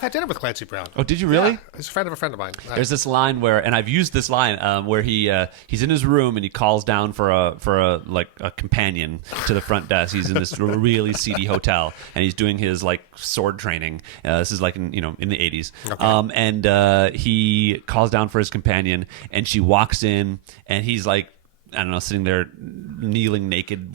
had dinner with Clancy Brown. Oh, did you really? Yeah, he's a friend of mine. There's this line where, and I've used this line where he's in his room and he calls down for a companion to the front desk. He's in this really seedy hotel and he's doing his like sword training. This is like in the 80s. Okay. And he calls down for his companion and she walks in and he's like, I don't know, sitting there kneeling naked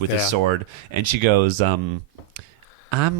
with his Yeah. sword, and she goes, "I'm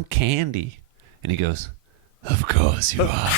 Candy," and he goes, "Of course you are."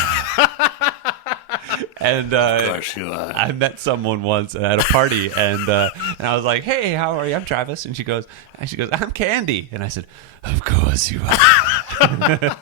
And I met someone once at a party, and I was like, "Hey, how are you? I'm Travis." And she goes, "I'm Candy," and I said, "Of course you are."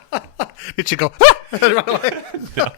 Did she go? And run away? No.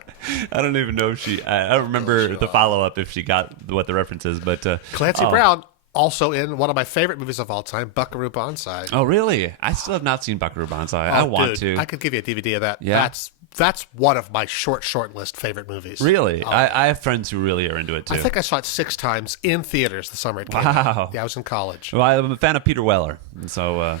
I don't even know if she. I don't remember the follow up if she got what the reference is, but Clancy Brown, also in one of my favorite movies of all time, Buckaroo Banzai. Oh, really? I still have not seen Buckaroo Banzai. I want Dude, to. I could give you a DVD of that. Yeah. That's one of my short list favorite movies. Really? Oh. I have friends who really are into it too. I think I saw it 6 times in theaters the summer it came out. Wow. Yeah, I was in college. Well, I'm a fan of Peter Weller, and so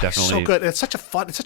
definitely So good. It's such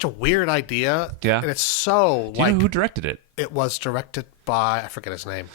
a weird idea. Yeah. And it's so Do you know who directed it? it was directed by, I forget his name.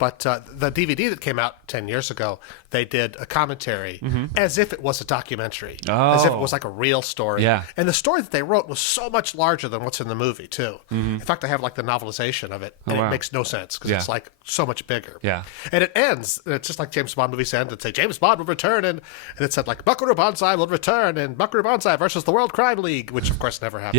But the DVD that came out 10 years ago, they did a commentary as if it was a documentary, as if it was like a real story. Yeah. And the story that they wrote was so much larger than what's in the movie, too. In fact, I have like the novelization of it, and it makes no sense because it's like so much bigger. Yeah. And it ends, it's just like James Bond movies end and say, James Bond will return, and it said like, Buckaroo Banzai will return, and Buckaroo Banzai versus the World Crime League, which of course never happened.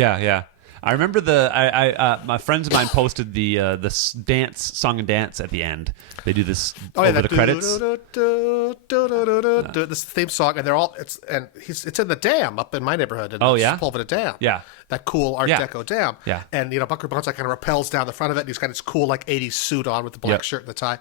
Yeah. I remember my friends of mine posted the song and dance at the end. They do this over the credits. This theme song, and it's in the dam up in my neighborhood. In Pulveda Dam. Yeah. That cool Art Deco dam. Yeah. And Buckaroo Banzai kind of rappels down the front of it, and he's got his cool like 80s suit on with the black shirt and the tie.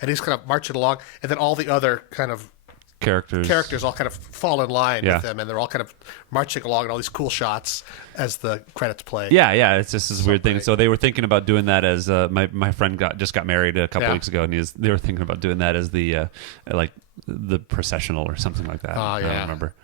And he's kind of marching along, and then all the other kind of characters all kind of fall in line with him, and they're all kind of marching along in all these cool shots as the credits play. Yeah, it's just this weird thing. So they were thinking about doing that as my friend just got married a couple weeks ago, and they were thinking about doing that as the like the processional or something like that. I don't remember.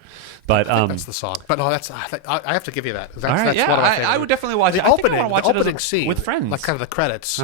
But I think that's the song. But no, I have to give you that. That's all right, one of my favorites. I would definitely watch it. The opening scene with friends, like kind of the credits,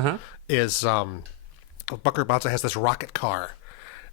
is Buckaroo Banzai has this rocket car.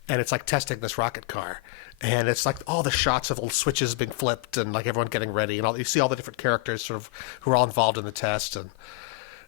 And it's like testing this rocket car, and it's like all the shots of little switches being flipped, and like everyone getting ready, and you see all the different characters sort of who are all involved in the test, and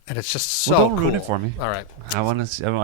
it's just so don't cool. ruin it for me. All right, I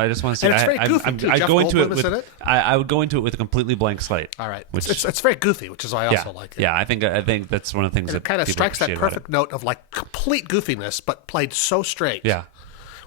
just want to see. And it's very goofy too. I Jeff go into Goldblum it is with in it? I would go into it with a completely blank slate. All right, which it's very goofy, which is why I also like it. Yeah, I think that's one of the things And that it kind of people strikes that appreciate about perfect note of like complete goofiness, but played so straight. Yeah.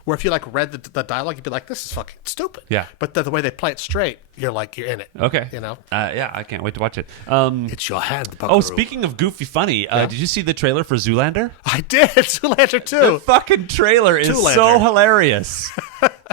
Where if you like read the dialogue, you'd be like, "This is fucking stupid." Yeah. But the way they play it straight, you're in it. Okay. Yeah, I can't wait to watch it. It's your hand, Buckaroo. Oh, speaking of goofy funny, did you see the trailer for Zoolander? I did. Zoolander too. The fucking trailer is so hilarious.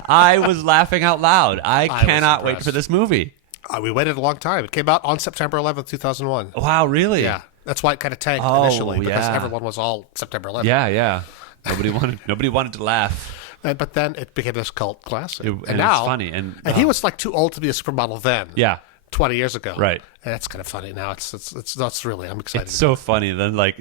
I was laughing out loud. I cannot wait for this movie. We waited a long time. It came out on September 11th, 2001. Wow, really? Yeah. That's why it kind of tanked initially, because yeah. everyone was all September 11th. Yeah. Nobody wanted to laugh. But then it became this cult classic. And now it's funny. And he was like too old to be a supermodel then. Yeah. 20 years ago. Right. And that's kind of funny now. That's really, I'm excited. It's so funny. Then I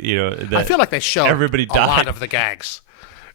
feel like they show everybody died. A lot of the gags.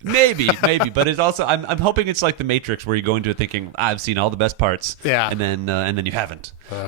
Maybe, but it's also I'm hoping it's like the Matrix where you go into it thinking I've seen all the best parts, and then you haven't. Okay.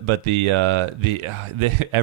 But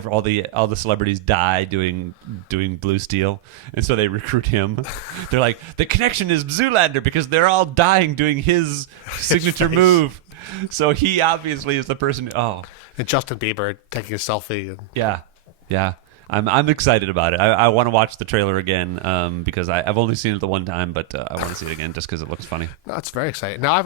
all the celebrities die doing Blue Steel, and so they recruit him. They're like, the connection is Zoolander because they're all dying doing his signature move. So he obviously is the person. And Justin Bieber taking a selfie. And... Yeah. I'm excited about it. I want to watch the trailer again because I've only seen it the one time, but I want to see it again just because it looks funny. No, it's very exciting. Now I've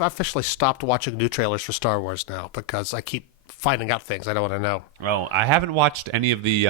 officially stopped watching new trailers for Star Wars now because I keep finding out things I don't want to know. Oh, I haven't watched any of the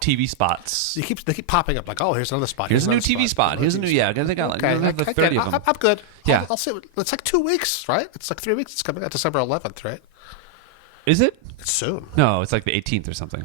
TV spots. They keep popping up like, oh, here's another spot. Here's a new TV spot. Here's a new, I think I have 30 of them. I'm good. Yeah. I'll see. It's like 2 weeks, right? It's like 3 weeks. It's coming out December 11th, right? Is it? It's soon. No, it's like the 18th or something.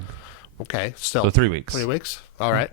Okay, still. So 3 weeks. 3 weeks? All right.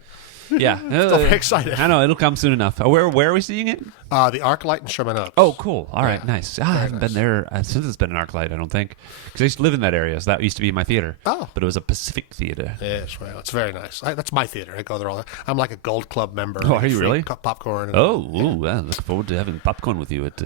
Yeah. Still very excited. I know, it'll come soon enough. Where are we seeing it? The ArcLight in Sherman Oaks. Oh, cool. All right, nice. I haven't been there since it's been an ArcLight, I don't think. Because I used to live in that area, so that used to be my theater. Oh. But it was a Pacific theater. Yes, well, it's very nice. That's my theater. I go there all the time. I'm like a Gold Club member. Oh, are you really? Popcorn. I look forward to having popcorn with you at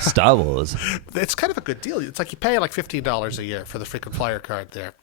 Star Wars. It's kind of a good deal. It's like you pay like $15 a year for the frequent flyer card there.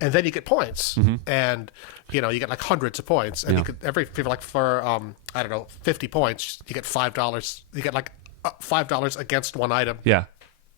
And then you get points, and you get like hundreds of points, and you could for 50 points, you get $5. You get like $5 against one item. Yeah.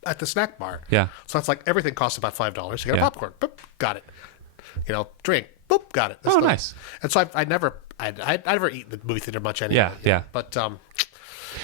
At the snack bar. Yeah. So it's like everything costs about $5. You get a popcorn. Boop, got it. Drink. Boop, got it. That's nice. And so I never eat the movie theater much anyway. Yeah. But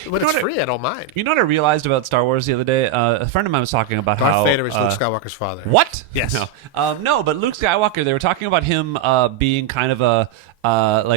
when it's free, I don't mind. You know what I realized about Star Wars the other day? A friend of mine was talking about Darth how Vader is Luke Skywalker's father. What? Yes. No, but Luke Skywalker. They were talking about him being kind of a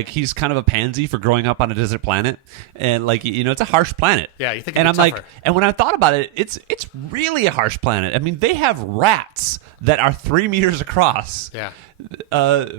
he's kind of a pansy for growing up on a desert planet, and it's a harsh planet. Yeah, you think. And I'm tougher. like, and when I thought about it, it's really a harsh planet. I mean, they have rats that are 3 meters across. Yeah.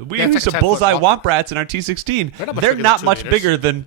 We used to bullseye womp rats in our T-16. They're not much bigger than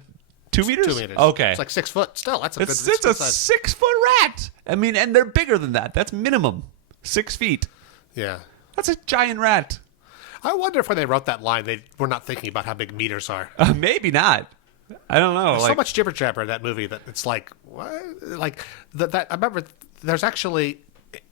2 meters? 2 meters. Okay. It's like 6 foot. Still, that's it's a 6 foot rat. I mean, and they're bigger than that. That's minimum 6 feet. Yeah. That's a giant rat. I wonder if when they wrote that line, they were not thinking about how big meters are. Maybe not. I don't know. There's so much jibber jabber in that movie that it's like, what? Like that. I remember there's actually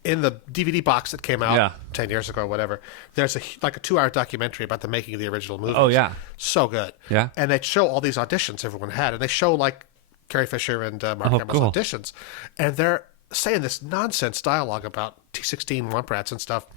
in the DVD box that came out 10 years ago or whatever. There's a 2-hour documentary about the making of the original movie. Oh yeah, so good. Yeah, and they show all these auditions everyone had, and they show like Carrie Fisher and Mark Hamill's auditions, and they're saying this nonsense dialogue about T-16 womp rats and stuff.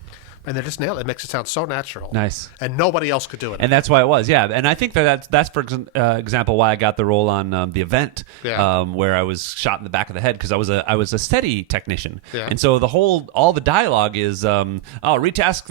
And they just nail it. It makes it sound so natural. Nice. And nobody else could do it. And that's why it was, yeah. And I think that's for example, why I got the role on The Event, where I was shot in the back of the head because I was a steady technician. Yeah. And so all the dialogue is, retask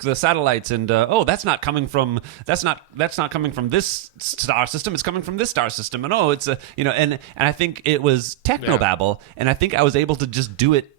the satellites, and that's not coming from this star system. It's coming from this star system, and it's and I think it was technobabble, and I think I was able to just do it.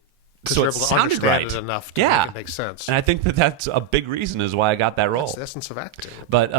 So you're it able to sounded understand right it enough to make it make sense. And I think that's a big reason is why I got that role. That's the essence of acting. But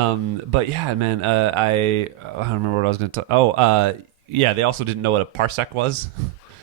yeah, man, I don't remember what I was going to talk. Yeah, they also didn't know what a parsec was.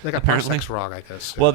They got parsecs wrong, I guess. Well,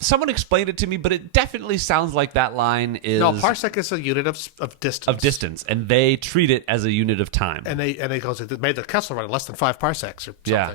someone explained it to me, but it definitely sounds like that line is... No, parsec is a unit of distance. Of distance, and they treat it as a unit of time. And they made the Kessel run in less than 5 parsecs or something. Yeah.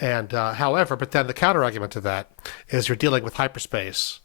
And however, but then the counter argument to that is you're dealing with hyperspace,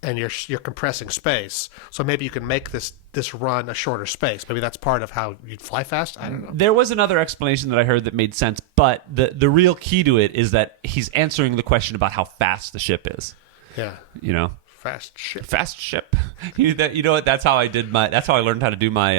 and you're compressing space. So maybe you can make this run a shorter space. Maybe that's part of how you'd fly fast. I don't know. There was another explanation that I heard that made sense, but the real key to it is that he's answering the question about how fast the ship is. Yeah. Fast ship. You know what? That's how I learned how to do my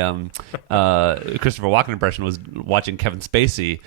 Christopher Walken impression, was watching Kevin Spacey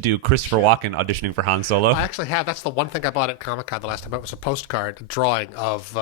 do Christopher Walken auditioning for Han Solo. I actually have. That's the one thing I bought at Comic-Con the last time. It was a postcard, a drawing of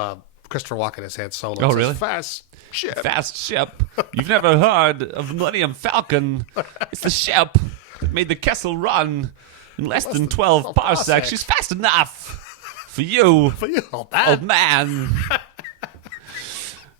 Christopher Walken as Han Solo. Oh, really? Fast ship. You've never heard of Millennium Falcon? It's the ship that made the Kessel run in less than 12 parsecs. She's fast enough. For you, old man.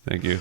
Thank you.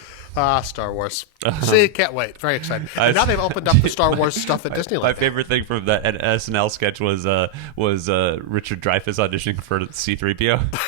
Star Wars. See, can't wait. Very excited. And now they've opened up the Star Wars stuff at Disneyland. My favorite thing from that SNL sketch was Richard Dreyfuss auditioning for C-3PO.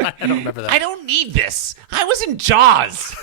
I don't remember that. I don't need this. I was in Jaws.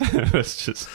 It was just...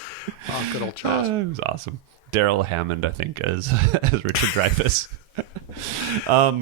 Oh, good old Jaws. It was awesome. Daryl Hammond, I think, as Richard Dreyfuss.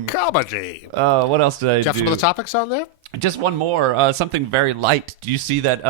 Comedy. What else did I do? Do you have some of the topics on there? Just one more, something very light. Do you see that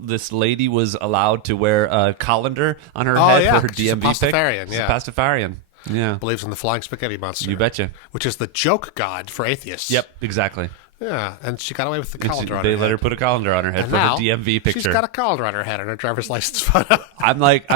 this lady was allowed to wear a colander on her head for her DMV pick? Pastafarian, She's a Pastafarian. Yeah. Believes in the flying spaghetti monster. You betcha. Which is the joke god for atheists. Yep, exactly. Yeah, and she got away with the colander on her head. head. They let her put a colander on her head and for now, her DMV picture. She's got a colander on her head on her driver's license photo. I'm like,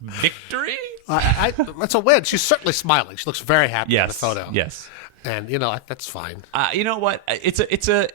victory? That's a win. She's certainly smiling. She looks very happy in the photo. Yes. And, that's fine. You know what? It's a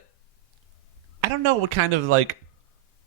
I don't know what kind of,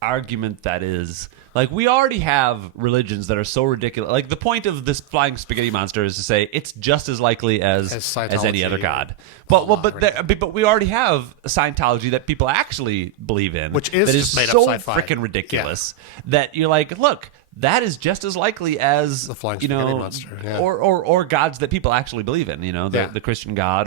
argument that is. We already have religions that are so ridiculous. The point of this flying spaghetti monster is to say it's just as likely as any other god. But we already have Scientology that people actually believe in, which is that just is made so up sci-fi. Freaking ridiculous that you're like, look, that is just as likely as the flying spaghetti monster, or gods that people actually believe in. The Christian God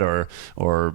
or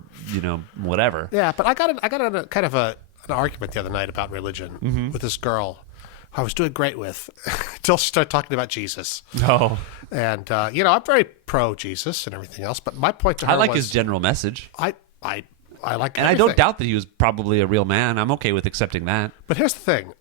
whatever. Yeah, but I got a kind of an argument the other night about religion with this girl who I was doing great with until she started talking about Jesus. Oh. And, I'm very pro-Jesus and everything else, but my point to her I like his general message. I like and I don't doubt that he was probably a real man. I'm okay with accepting that. But here's the thing.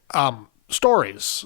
Stories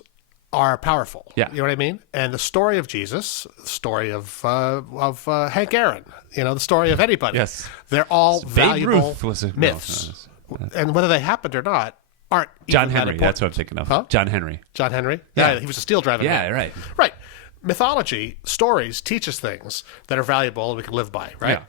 are powerful. Yeah. You know what I mean? And the story of Jesus, the story of Hank Aaron, the story of anybody. Yes. They're all valuable myths. No. And whether they happened or not aren't John Henry, that's what I'm thinking of. Huh? John Henry. John Henry? Yeah. He was a steel driving man. Yeah, right. Right. Mythology, stories teach us things that are valuable and we can live by, right? Yeah.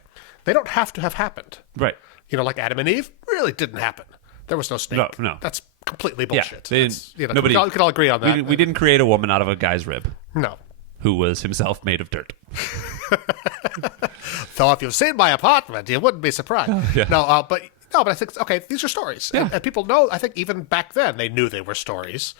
They don't have to have happened. Right. Like Adam and Eve really didn't happen. There was no snake. No. That's completely bullshit. Yeah, nobody, we can all agree on that. We didn't create a woman out of a guy's rib. No. Who was himself made of dirt. So if you've seen my apartment, you wouldn't be surprised. Yeah. But I think, okay, these are stories. Yeah. And people know, I think even back then, they knew they were stories.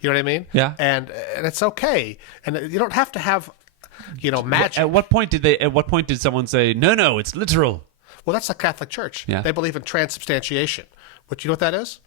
You know what I mean? Yeah. And it's okay. And you don't have to have, magic. At what point did someone say, no, it's literal? Well, that's the Catholic Church. Yeah. They believe in transubstantiation. But you know what that is?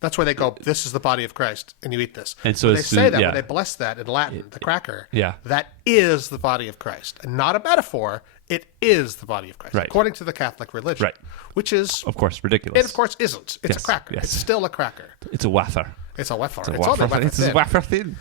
That's where they go, this is the body of Christ, and you eat this. And so when they as say soon- that, yeah. when they bless that in Latin, the cracker, Yeah. that is the body of Christ. And not a metaphor, it is the body of Christ, Right. according to the Catholic religion. Right. Which is, Of course, ridiculous. it of course isn't. It's Yes, a cracker. yes. It's still a cracker. It's a wafer. It's a wafer. It's a It's only wafer. wafer It's a thin. wafer thin.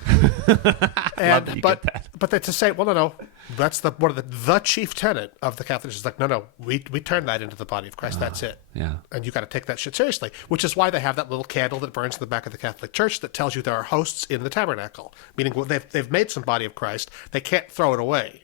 And, that you but get that. but then to say, well, no, that's one of the chief tenet of the Catholic is like, no, we turn that into the body of Christ. That's it. yeah. And you got to take that shit seriously, which is why they have that little candle that burns in the back of the Catholic Church that tells you there are hosts in the tabernacle, meaning they've made some body of Christ. They can't throw it away,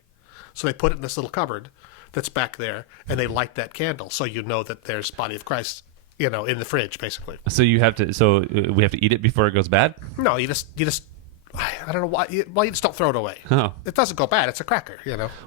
so they put it in this little cupboard that's back there, and they light that candle so you know that there's body of Christ, in the fridge, basically. So you have to. So we have to eat it before it goes bad. No, you just. I don't know why. You just don't throw it away. Oh. It doesn't go bad. It's a cracker,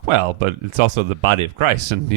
Well, but it's also the body of Christ, and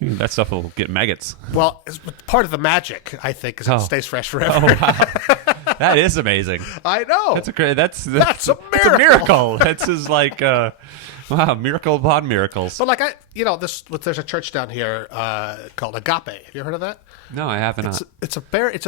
that stuff will get maggots. Well, part of the magic, I think, is it stays fresh forever. Oh wow, that is amazing. I know. That's a great. That's a That's a miracle. miracle. That's just like wow, miracle upon miracles. But there's a church down here called Agape. Have you heard of that? No, I haven't. It's a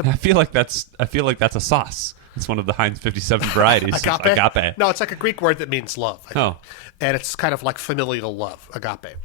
I feel like that's a sauce. It's one of the Heinz 57 varieties. Agape. No, it's like a Greek word that means love. I think. Oh. And it's kind of like familial love, agape.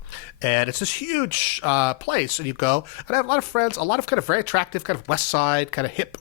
And it's this huge place, and you go. And I have a lot of friends, a lot of kind of very attractive, kind of West Side, kind of hip,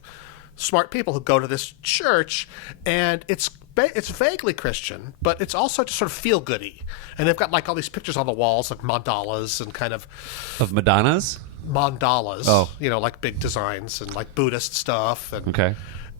smart people who go to this church, and it's vaguely Christian, but it's also just sort of feel goody. And they've got like all these pictures on the walls, like mandalas and kind of Madonnas. mandalas. Oh. Like big designs and like Buddhist stuff. And, Okay.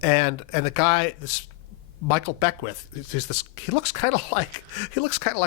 And the guy, this Michael Beckwith, he looks kind of like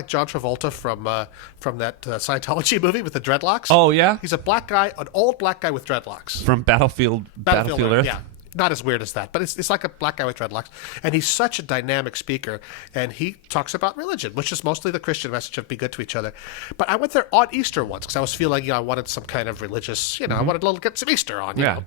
John Travolta from that Scientology movie with the dreadlocks. Oh yeah. He's a black guy, an old black guy with dreadlocks. From Battlefield Earth. Yeah. Not as weird as that, but it's like a black guy with dreadlocks. And he's such a dynamic speaker, and he talks about religion, which is mostly the Christian message of be good to each other. But I went there on Easter once because I was feeling, I wanted some kind of religious, I wanted to get some Easter on, Yeah.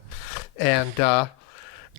And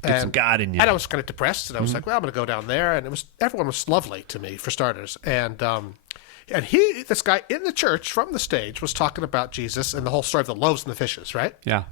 Get some God in you. and I was kind of depressed, and I was like, well, I'm going to go down there. And everyone was lovely to me, for starters. And this guy in the church from the stage was talking about Jesus and the whole story of the loaves and the fishes, right? Yeah.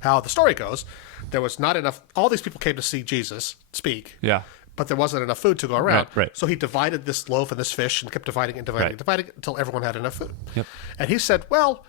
How the story goes, there was not enough, all these people came to see Jesus speak. Yeah. But there wasn't enough food to go around. Right. So he divided this loaf and this fish and kept dividing it until everyone had enough food. Yep. And he said, well,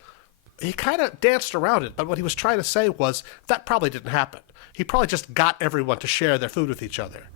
he kind of danced around it, but what he was trying to say was that probably didn't happen. He probably just got everyone to share their food with each other.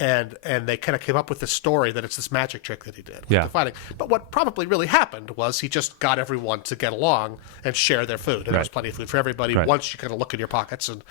And they kind of came up with this story that it's this magic trick that he did. Yeah. Dividing. But what probably really happened was he just got everyone to get along and share their food. And there was plenty of food for everybody once you kind of look in your pockets and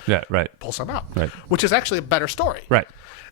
pull some out. Right. Which is actually a better story. Right.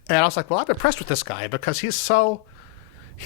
And I was like, well, I'm impressed with this guy because he's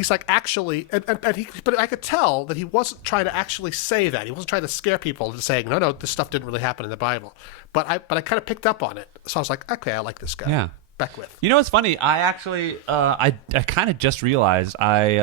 like actually, but I could tell that he wasn't trying to actually say that. He wasn't trying to scare people into saying, no, this stuff didn't really happen in the Bible. But I kind of picked up on it. So I was like, okay, I like this guy. Yeah. Beckwith. You know what's funny? I actually, I kind of just realized I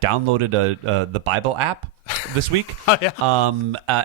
downloaded the Bible app this week. Oh, yeah.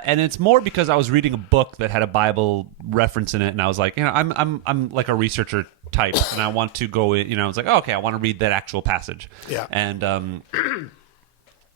And it's more because I was reading a book that had a Bible reference in it, and I was like, I'm like a researcher type, and I want to go in. I was like, okay, I want to read that actual passage. Yeah. And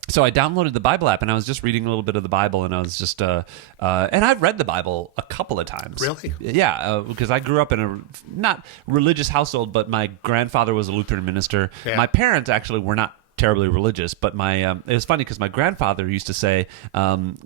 so I downloaded the Bible app, and I was just reading a little bit of the Bible, and I was just, and I've read the Bible a couple of times. Really? Yeah, because I grew up in a not religious household, but my grandfather was a Lutheran minister. Yeah. My parents actually were not terribly religious, but it was funny because my grandfather used to say,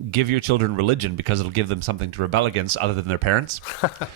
give your children religion because it'll give them something to rebel against other than their parents.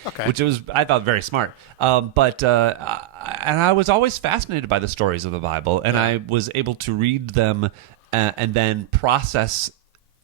Okay. Which I thought very smart. And I was always fascinated by the stories of the Bible, and I was able to read them and then process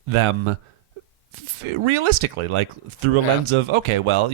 them realistically, like through a lens of, okay, well,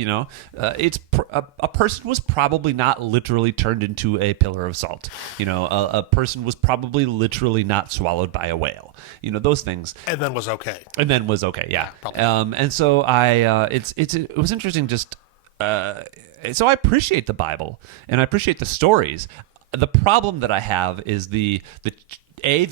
it's a person was probably not literally turned into a pillar of salt. A person was probably literally not swallowed by a whale. Those things. And then was okay. Yeah. Probably. And so it was interesting. Just so I appreciate the Bible and I appreciate the stories. The problem that I have is the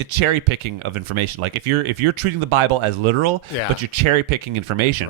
cherry picking of information. Like if you're treating the Bible as literal, but you're cherry picking information,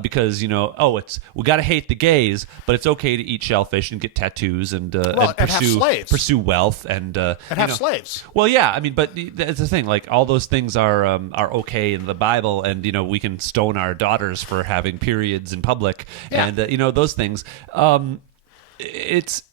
because we got to hate the gays, but it's okay to eat shellfish and get tattoos and pursue wealth and have slaves. Well, yeah, I mean, but it's the thing. Like all those things are okay in the Bible, and we can stone our daughters for having periods in public, and those things. it's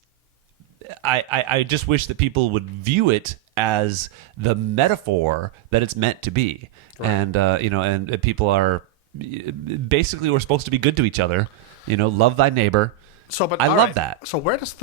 I just wish that people would view it as the metaphor that it's meant to be. Right. And and people are basically, we're supposed to be good to each other. Love thy neighbor. So, but I love that. So where does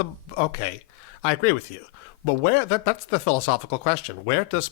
I agree with you, but that's the philosophical question. Where does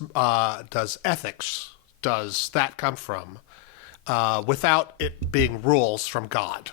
ethics, does that come from, without it being rules from God?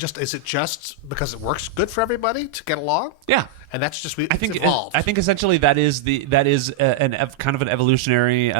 Is it just because it works good for everybody to get along? Yeah, and that's just I think evolved. I think essentially that is kind of an evolutionary.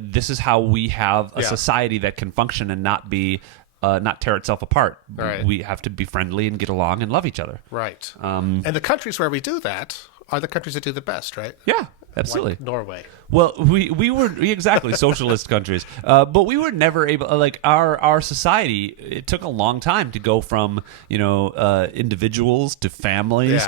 This is how we have a society that can function and not tear itself apart. Right. We have to be friendly and get along and love each other. Right. And the countries where we do that are the countries that do the best, right? Yeah, absolutely. Like Norway. Well, we were exactly socialist countries, but we were never able. Like our society, it took a long time to go from individuals to families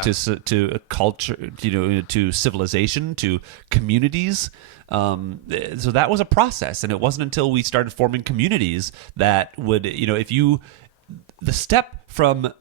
to culture, to civilization to communities. So that was a process, and it wasn't until we started forming communities that would, the step from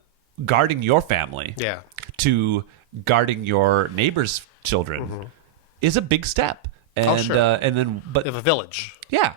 guarding your family to guarding your neighbor's children is a big step. And, sure. And then, but you have a village. Yeah.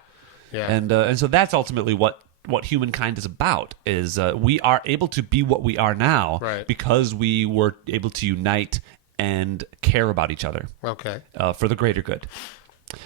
Yeah. And so that's ultimately what humankind is about, is we are able to be what we are now because we were able to unite and care about each other. Okay. For the greater good.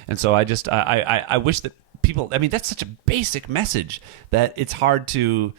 And so I wish that people, that's such a basic message that it's hard to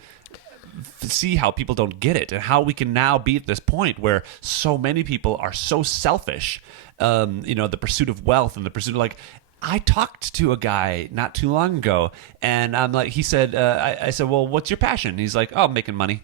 see how people don't get it, and how we can now be at this point where so many people are so selfish. The pursuit of wealth and the pursuit of I talked to a guy not too long ago, and I'm like, he said, I said, well, what's your passion? He's like, oh, I'm making money.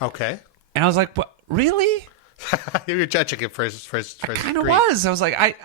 Okay. And I was like, what, really? You're judging him for his I kind of was. I was like, I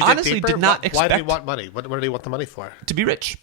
honestly did not expect. Why did he want money? What did he want the money for? To be rich.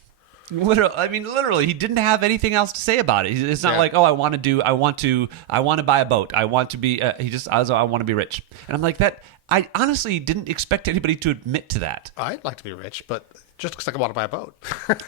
Literally, he didn't have anything else to say about it. It's not like, oh, I want to buy a boat. I want to be. I want to be rich. And I'm like that. I honestly didn't expect anybody to admit to that. I'd like to be rich, but just because I want to buy a boat.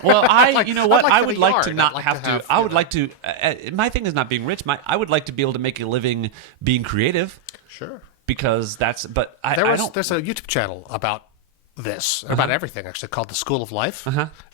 Well, I would like to not have to. I would like to. My thing is not being rich. I would like to be able to make a living being creative. Sure. Because that's. But there's a YouTube channel about this, about everything actually, called The School of Life,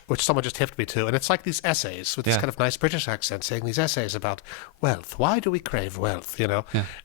which someone just hipped me to, and it's like these essays with this kind of nice British accent, saying these essays about wealth. Why do we crave wealth?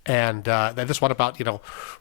And then this one about it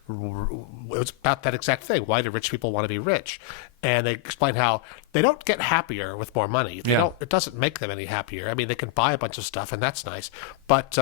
was about that exact thing. Why do rich people want to be rich? And they explain how they don't get happier with more money. They don't. It doesn't make them any happier. They can buy a bunch of stuff, and that's nice, but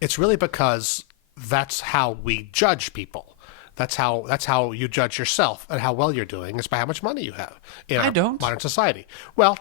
it's really because that's how we judge people. That's how you judge yourself and how well you're doing, is by how much money you have in our modern society. Well,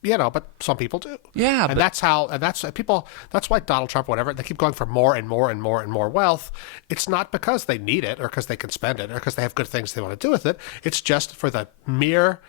but some people do. Yeah, and that's why Donald Trump, whatever, they keep going for more and more and more and more wealth. It's not because they need it or because they can spend it or because they have good things they want to do with it. It's just for the mere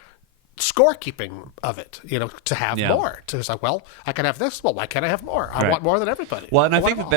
scorekeeping of it, to have more. To say, well, I can have this. Well, why can't I have more? I want more than everybody. Well, and I think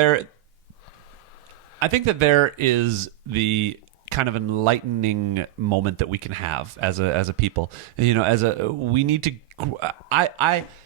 that there is the kind of enlightening moment that we can have as a people. We need to.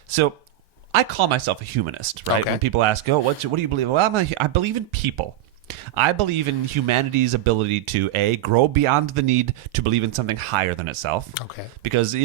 So I call myself a humanist, right? Okay. When people ask, "Oh, what do you believe?" Well, I believe in people. I believe in humanity's ability to grow beyond the need to believe in something higher than itself. Okay. Because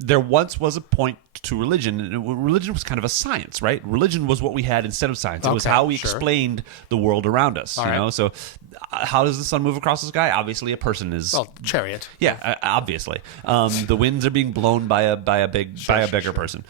there once was a point to religion, and religion was kind of a science, right? Religion was what we had instead of science. It was how we explained the world around us. So, how does the sun move across the sky? Obviously, a person is chariot. Yeah, obviously, the winds are being blown by a bigger person.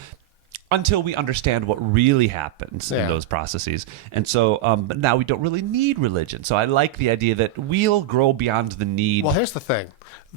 Until we understand what really happens in those processes. And so, but now we don't really need religion. So I like the idea that we'll grow beyond the need. Well, here's the thing.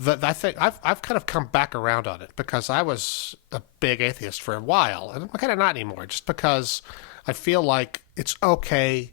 I think I've kind of come back around on it, because I was a big atheist for a while, and I'm kind of not anymore, just because I feel like it's okay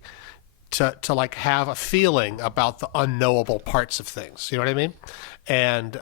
to have a feeling about the unknowable parts of things. You know what I mean? And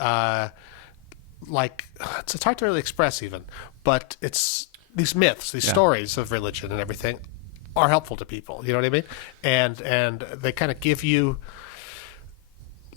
it's hard to really express even, but it's these myths, these stories of religion and everything are helpful to people. You know what I mean? And they kind of give you,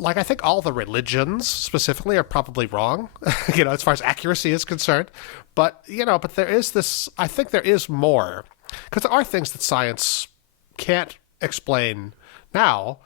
I think all the religions specifically are probably wrong, as far as accuracy is concerned. But, but there is this, I think there is more, because there are things that science can't explain now.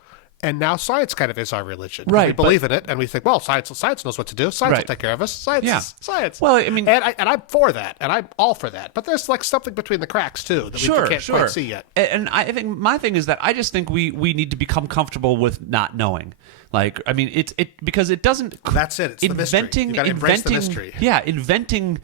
And now science kind of is our religion. Right, We believe in it, and we think, well, science knows what to do. Science will Right. take care of us. Science is science. Well, I mean... And I'm for that, and I'm all for that. But there's like something between the cracks, too, that we can't quite see yet. And I think my thing is that I just think we need to become comfortable with not knowing. Like, I mean, because it doesn't... That's it. It's the mystery. You got to embrace the mystery. Yeah, inventing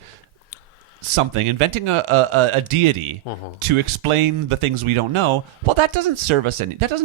a deity to explain the things we don't know, well, that doesn't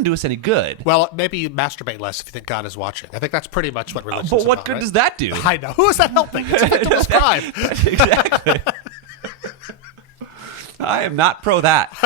do us any good. Well, maybe you masturbate less if you think God is watching. I think that's pretty much what religion's But what about, good right? does that do? I know. Who is that helping? It's a victimless crime. Exactly. I am not pro that.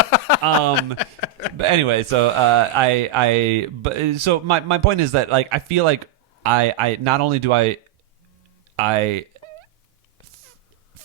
But anyway, so so my point is that, like, I feel like I not only do I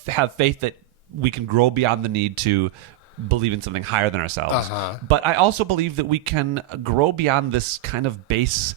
have faith that we can grow beyond the need to believe in something higher than ourselves, but I also believe that we can grow beyond this kind of base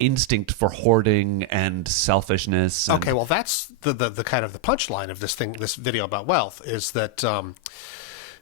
instinct for hoarding and selfishness. Okay, well, that's the kind of the punchline of this video about wealth is that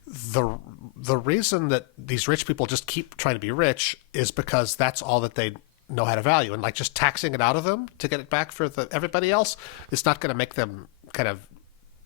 the reason that these rich people just keep trying to be rich is because that's all that they know how to value, and like just taxing it out of them to get it back for everybody else, it's not going to make them kind of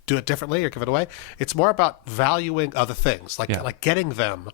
do it differently or give it away. It's more about valuing other things, like getting them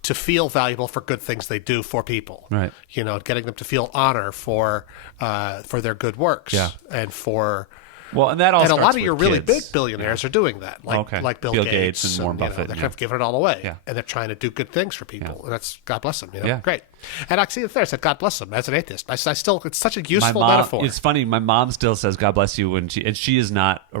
to feel valuable for good things they do for people. Right. You know, getting them to feel honor for their good works. Yeah. And for and that all and a starts lot of with your really kids. big billionaires are doing that, like Bill Gates and Warren Buffett. They're kind of giving it all away, Yeah. and they're trying to do good things for people, and that's God bless them. Yeah. Great. And I see it there. I said God bless them as an atheist. I still, it's such a useful metaphor. It's funny. My mom still says "God bless you" when she is not a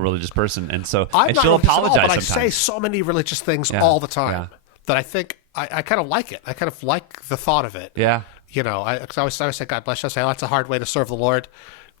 religious person, and so I'm not she'll religious at all, apologize but I sometimes. say so many religious things all the time that I think I kind of like it. I kind of like the thought of it. Yeah. You know, I always say God bless you. I say, that's a hard way to serve the Lord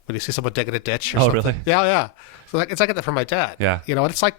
when you see someone digging a ditch or something. Really? Yeah. So it's like I get that from my dad. Yeah. You know, and it's like,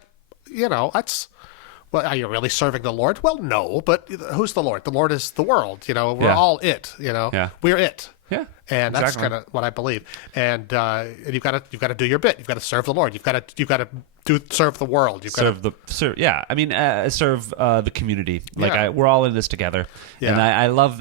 that's, well, are you really serving the Lord? Well, no, but who's the Lord? The Lord is the world. You know, we're all it. You know, we're it. Yeah. And that's kind of what I believe. And you've got to do your bit. You've got to serve the Lord. You've got to serve the world. You've got to serve the community. Like we're all in this together. Yeah. And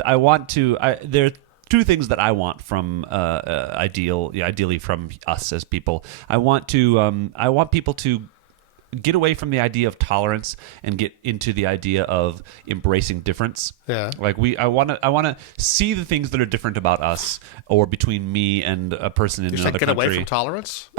I want to. There are two things that I want from ideally from us as people. I want people to get away from the idea of tolerance and get into the idea of embracing difference. Yeah. Like I want to see the things that are different about us or between me and a person in another get country. away from tolerance?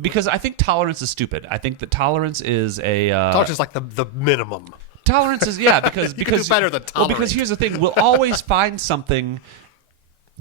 Because I think tolerance is stupid. I think that tolerance is Tolerance is like the minimum. Tolerance is because You can do better than Well, because tolerate. here's the thing: we'll always find something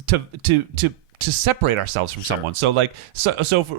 to separate ourselves from someone. So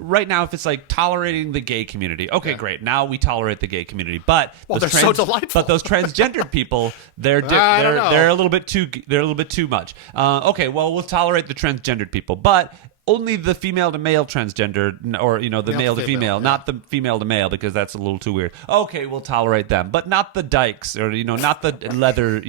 right now, if it's like tolerating the gay community, okay, great. Now we tolerate the gay community, but they're so delightful. But those transgendered people, they're I don't know. they're a little bit too much. Okay, well, we'll tolerate the transgendered people, but only the female to male transgender, or the male to female, not the female to male, because that's a little too weird. Okay, we'll tolerate them, but not the dykes, or not the leather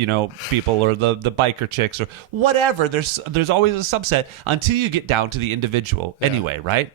people, or the biker chicks, or whatever. There's always a subset until you get down to the individual. Anyway, right?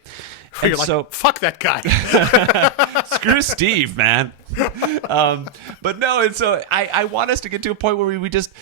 You're like, fuck that guy. Screw Steve, man. But no, and so I want us to get to a point where we just.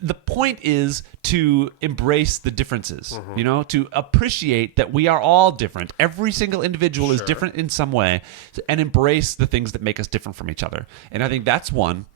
The point is to embrace the differences, to appreciate that we are all different. Every single individual is different in some way, and embrace the things that make us different from each other. And I think that's one.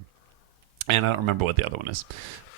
And I don't remember what the other one is.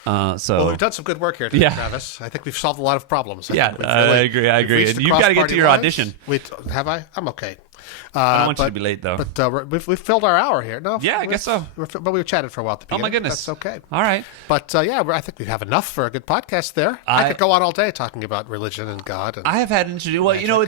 Well, we've done some good work here today, Travis. I think we've solved a lot of problems. I agree. And you've got to get to your audition. Have I? I'm okay. I don't want you to be late, though. But we've filled our hour here. No, yeah, I guess so. But we've chatted for a while at the beginning. Oh my goodness, that's okay. All right. But I think we have enough for a good podcast there. I could go on all day talking about religion and God. And I have had interesting. Well,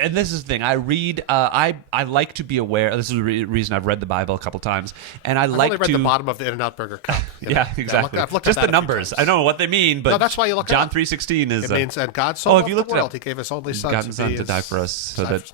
and this is the thing. I read. I like to be aware. This is the reason I've read the Bible a couple times, and I've only read the bottom of the In-N-Out Burger cup. Yeah, exactly. I've looked just at that the numbers. I don't know what they mean, but no, that's why you look. John 3:16 is. It means, and God so loved the world, He gave His only Son to die for us, so that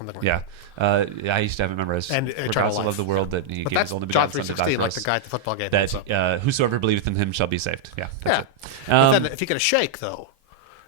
I used to have it memorized. And for eternal God so life. loved the world that He But gave that's His only John begotten Son to die for like us. the guy at the football game. That whosoever believeth in Him shall be saved. Yeah. That's it. But then if you get a shake though.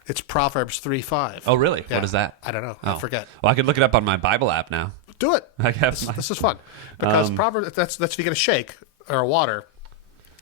It's Proverbs 3:5. Oh, really? Yeah. What is that? I don't know. I forget. Well, I could look it up on my Bible app now. Do it. I have This is fun because Proverbs. That's if you get a shake or a water.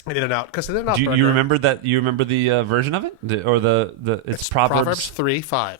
In and out, because In and Out. Do you remember that? You remember the version of it, it's Proverbs 3:5.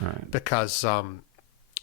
All right. Because In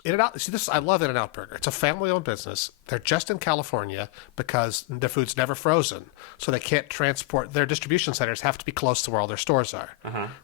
and Out. See, I love In and Out Burger. It's a family-owned business. They're just in California because their food's never frozen, so they can't transport. Their distribution centers have to be close to where all their stores are,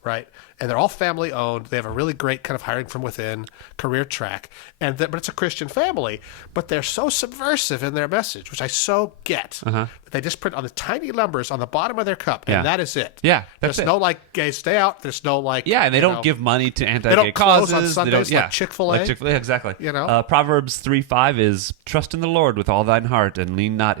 right? And they're all family-owned. They have a really great kind of hiring from within career track, but it's a Christian family. But they're so subversive in their message, which I so get. They just print on the tiny numbers on the bottom of their cup, and that is it. Yeah, there's no like gay stay out. There's no like and they don't give money to anti-gay they don't causes. close on Sundays they don't, like Chick-fil-A. Like Chick-fil-A, exactly. You know? Proverbs 3:5 is trust in the Lord with all thine heart and lean not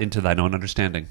into thine own understanding.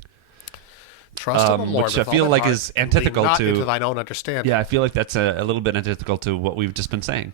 Trust in the Lord, which I feel like is antithetical not to into thine own understanding. Yeah, I feel like that's a little bit antithetical to what we've just been saying.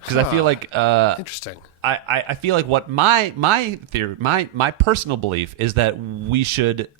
Because I feel like interesting. I feel like what my theory, my personal belief is that we should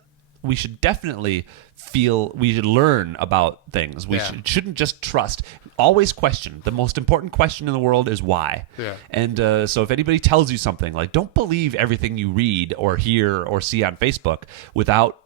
definitely we should learn about things. We shouldn't just trust. Always question. The most important question in the world is why. Yeah. And so if anybody tells you something, like don't believe everything you read or hear or see on Facebook without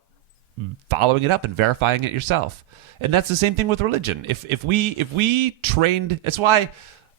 following it up and verifying it yourself. And that's the same thing with religion. If we trained, it's why.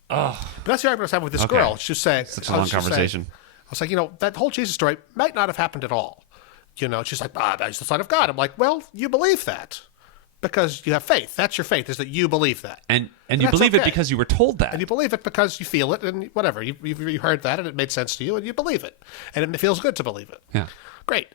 But that's the argument I was having with this girl. She was saying, such a long conversation. I was like, that whole Jesus story might not have happened at all. She's like, he's the Son of God. I'm like, well, you believe that because you have faith. That's your faith, is that you believe that. And you believe it because you were told that. And you believe it because you feel it and whatever. You heard that and it made sense to you and you believe it. And it feels good to believe it. Yeah. Great.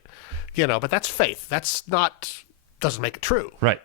But that's faith. That's not, doesn't make it true. Right.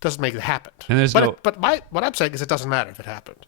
Doesn't make it happen. And there's but what I'm saying is it doesn't matter if it happened.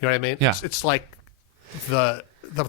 You know what I mean? Yeah. It's like the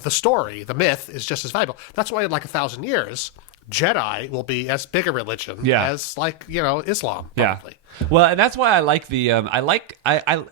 story, the myth is just as valuable. That's why in like 1,000 years, Jedi will be as big a religion as Islam. Probably. Yeah. Well, and that's why I like the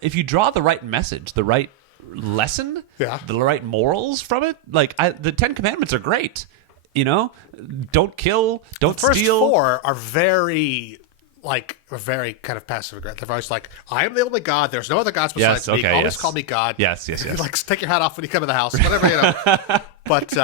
if you draw the right message, the right lesson, the right morals from it, like the 10 Commandments are great. Don't kill, don't steal. The first 4 are very kind of passive aggressive. They're always like, I am the only God. There's no other gods besides me. Always call me God. Yes. Like, take your hat off when you come to the house. Whatever, But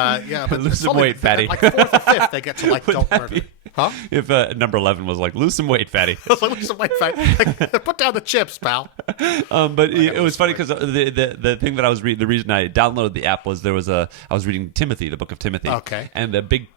lose some weight, fatty. Like 4th or 5th, they get to like don't murder. Huh? If number 11 was like, lose some weight, fatty. Lose some weight, fatty. Like, put down the chips, pal. But it was funny because the thing that I was reading, the reason I downloaded the app was I was reading Timothy, the book of Timothy. Okay. And the big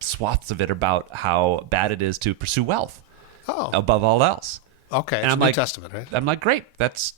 swaths of it about how bad it is to pursue wealth. Above all else. Okay, and it's I'm New like, Testament, right? I'm like, great. That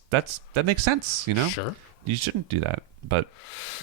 makes sense. Sure. You shouldn't do that, but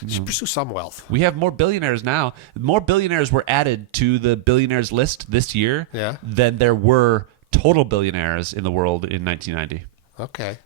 you should pursue some wealth. We have more billionaires now. More billionaires were added to the billionaires list this year than there were total billionaires in the world in 1990. Okay.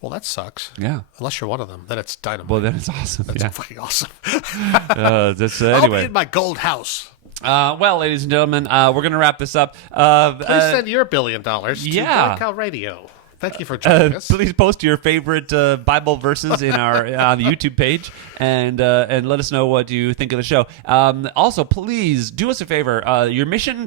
Well, that sucks. Yeah. Unless you're one of them, then it's dynamite. Well, then it's awesome. That's fucking awesome. Anyway. I'll be in my gold house. Well, ladies and gentlemen, we're going to wrap this up. Please send your $1 billion to Blackout Radio. Thank you for joining us. Please post your favorite Bible verses in our on the YouTube page and let us know what you think of the show. Also, please do us a favor. Your mission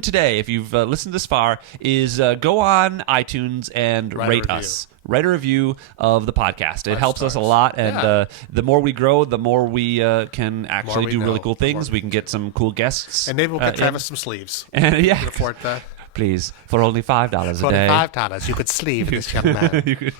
today, if you've listened this far, is go on iTunes and rate us. Write a review of the podcast. It helps us a lot, and the more we grow, the more we can actually do really cool things. We can get some cool guests, and maybe we'll get Travis some sleeves. And you can afford that. Please, for only $5 a day. For only $5, you could sleeve this young man.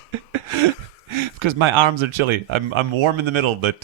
Because my arms are chilly. I'm warm in the middle, but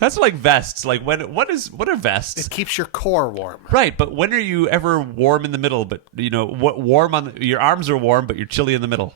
that's like vests. Like what are vests? It keeps your core warm. Right, but when are you ever warm in the middle? But what warm your arms are warm, but you're chilly in the middle.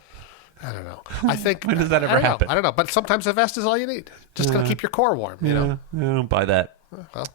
I don't know. I think when does that ever happen? I don't know. But sometimes a vest is all you need. Just gonna keep your core warm. You know. I don't buy that. Well,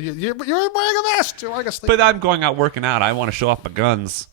you're wearing a vest. You're wearing a sleeve. But I'm going out working out. I want to show off my guns.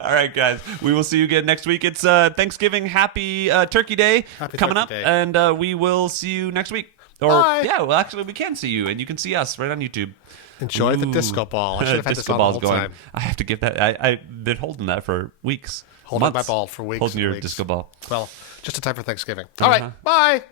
All right, guys. We will see you again next week. It's Thanksgiving. Happy Turkey Day coming up, and we will see you next week. Or Bye. Yeah, well, actually, we can see you, and you can see us right on YouTube. Enjoy the disco ball. I should have had this on the whole time. I have to give that. I've been holding that for weeks. Holding my ball for weeks. Holding your disco ball. Well, just in time for Thanksgiving. All right, bye.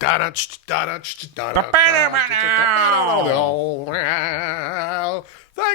Thank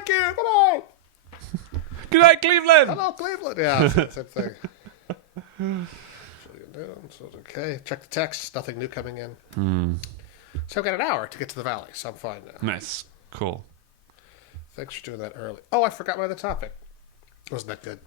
you. Bye-bye. Good night, Cleveland. Hello, Cleveland. Yeah, same thing. So, okay, check the text. Nothing new coming in. So I've got an hour to get to the valley, so I'm fine now. Nice. Cool. Thanks for doing that early. Oh, I forgot my other topic. Wasn't that good?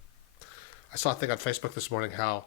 I saw a thing on Facebook this morning how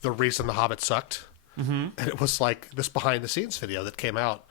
the reason The Hobbit sucked, and it was like this behind-the-scenes video that came out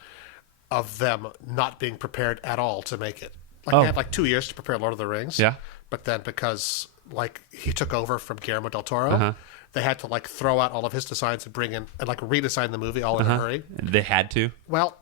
of them not being prepared at all to make it. Like they had like 2 years to prepare Lord of the Rings. Yeah. But then because like he took over from Guillermo del Toro, they had to like throw out all of his designs and bring in and like redesign the movie all in a hurry. They had to. Well,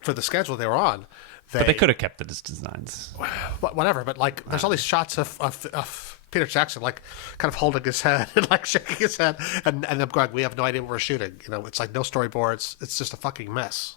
for the schedule they were on, But they could have kept the designs. whatever. But like, there's all these shots of Peter Jackson like kind of holding his head and like shaking his head, and them going, "We have no idea what we're shooting." You know, it's like no storyboards. It's just a fucking mess.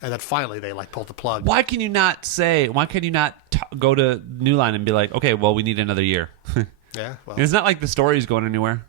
And then finally they like pulled the plug. Why can you not go to New Line and be like, okay, well, we need another year? Yeah, well, It's not like the story's going anywhere.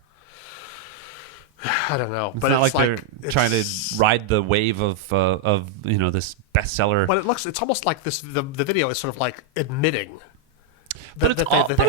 I don't know, It's but not like it's they're trying to ride the wave of this bestseller. But it's almost like this. The video is sort of like admitting. But it's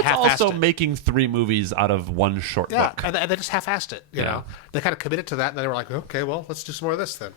also making 3 movies out of one short book. Yeah, and they just half-assed it. You know, they kind of committed to that, and then they were like, okay, well, let's do some more of this then.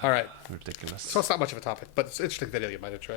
All right. Ridiculous. So it's not much of a topic, but it's an interesting video you might enjoy.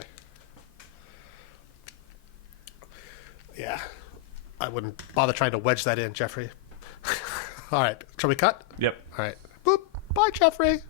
Yeah. I wouldn't bother trying to wedge that in, Jeffrey. All right. Shall we cut? Yep. All right. Boop. Bye, Jeffrey.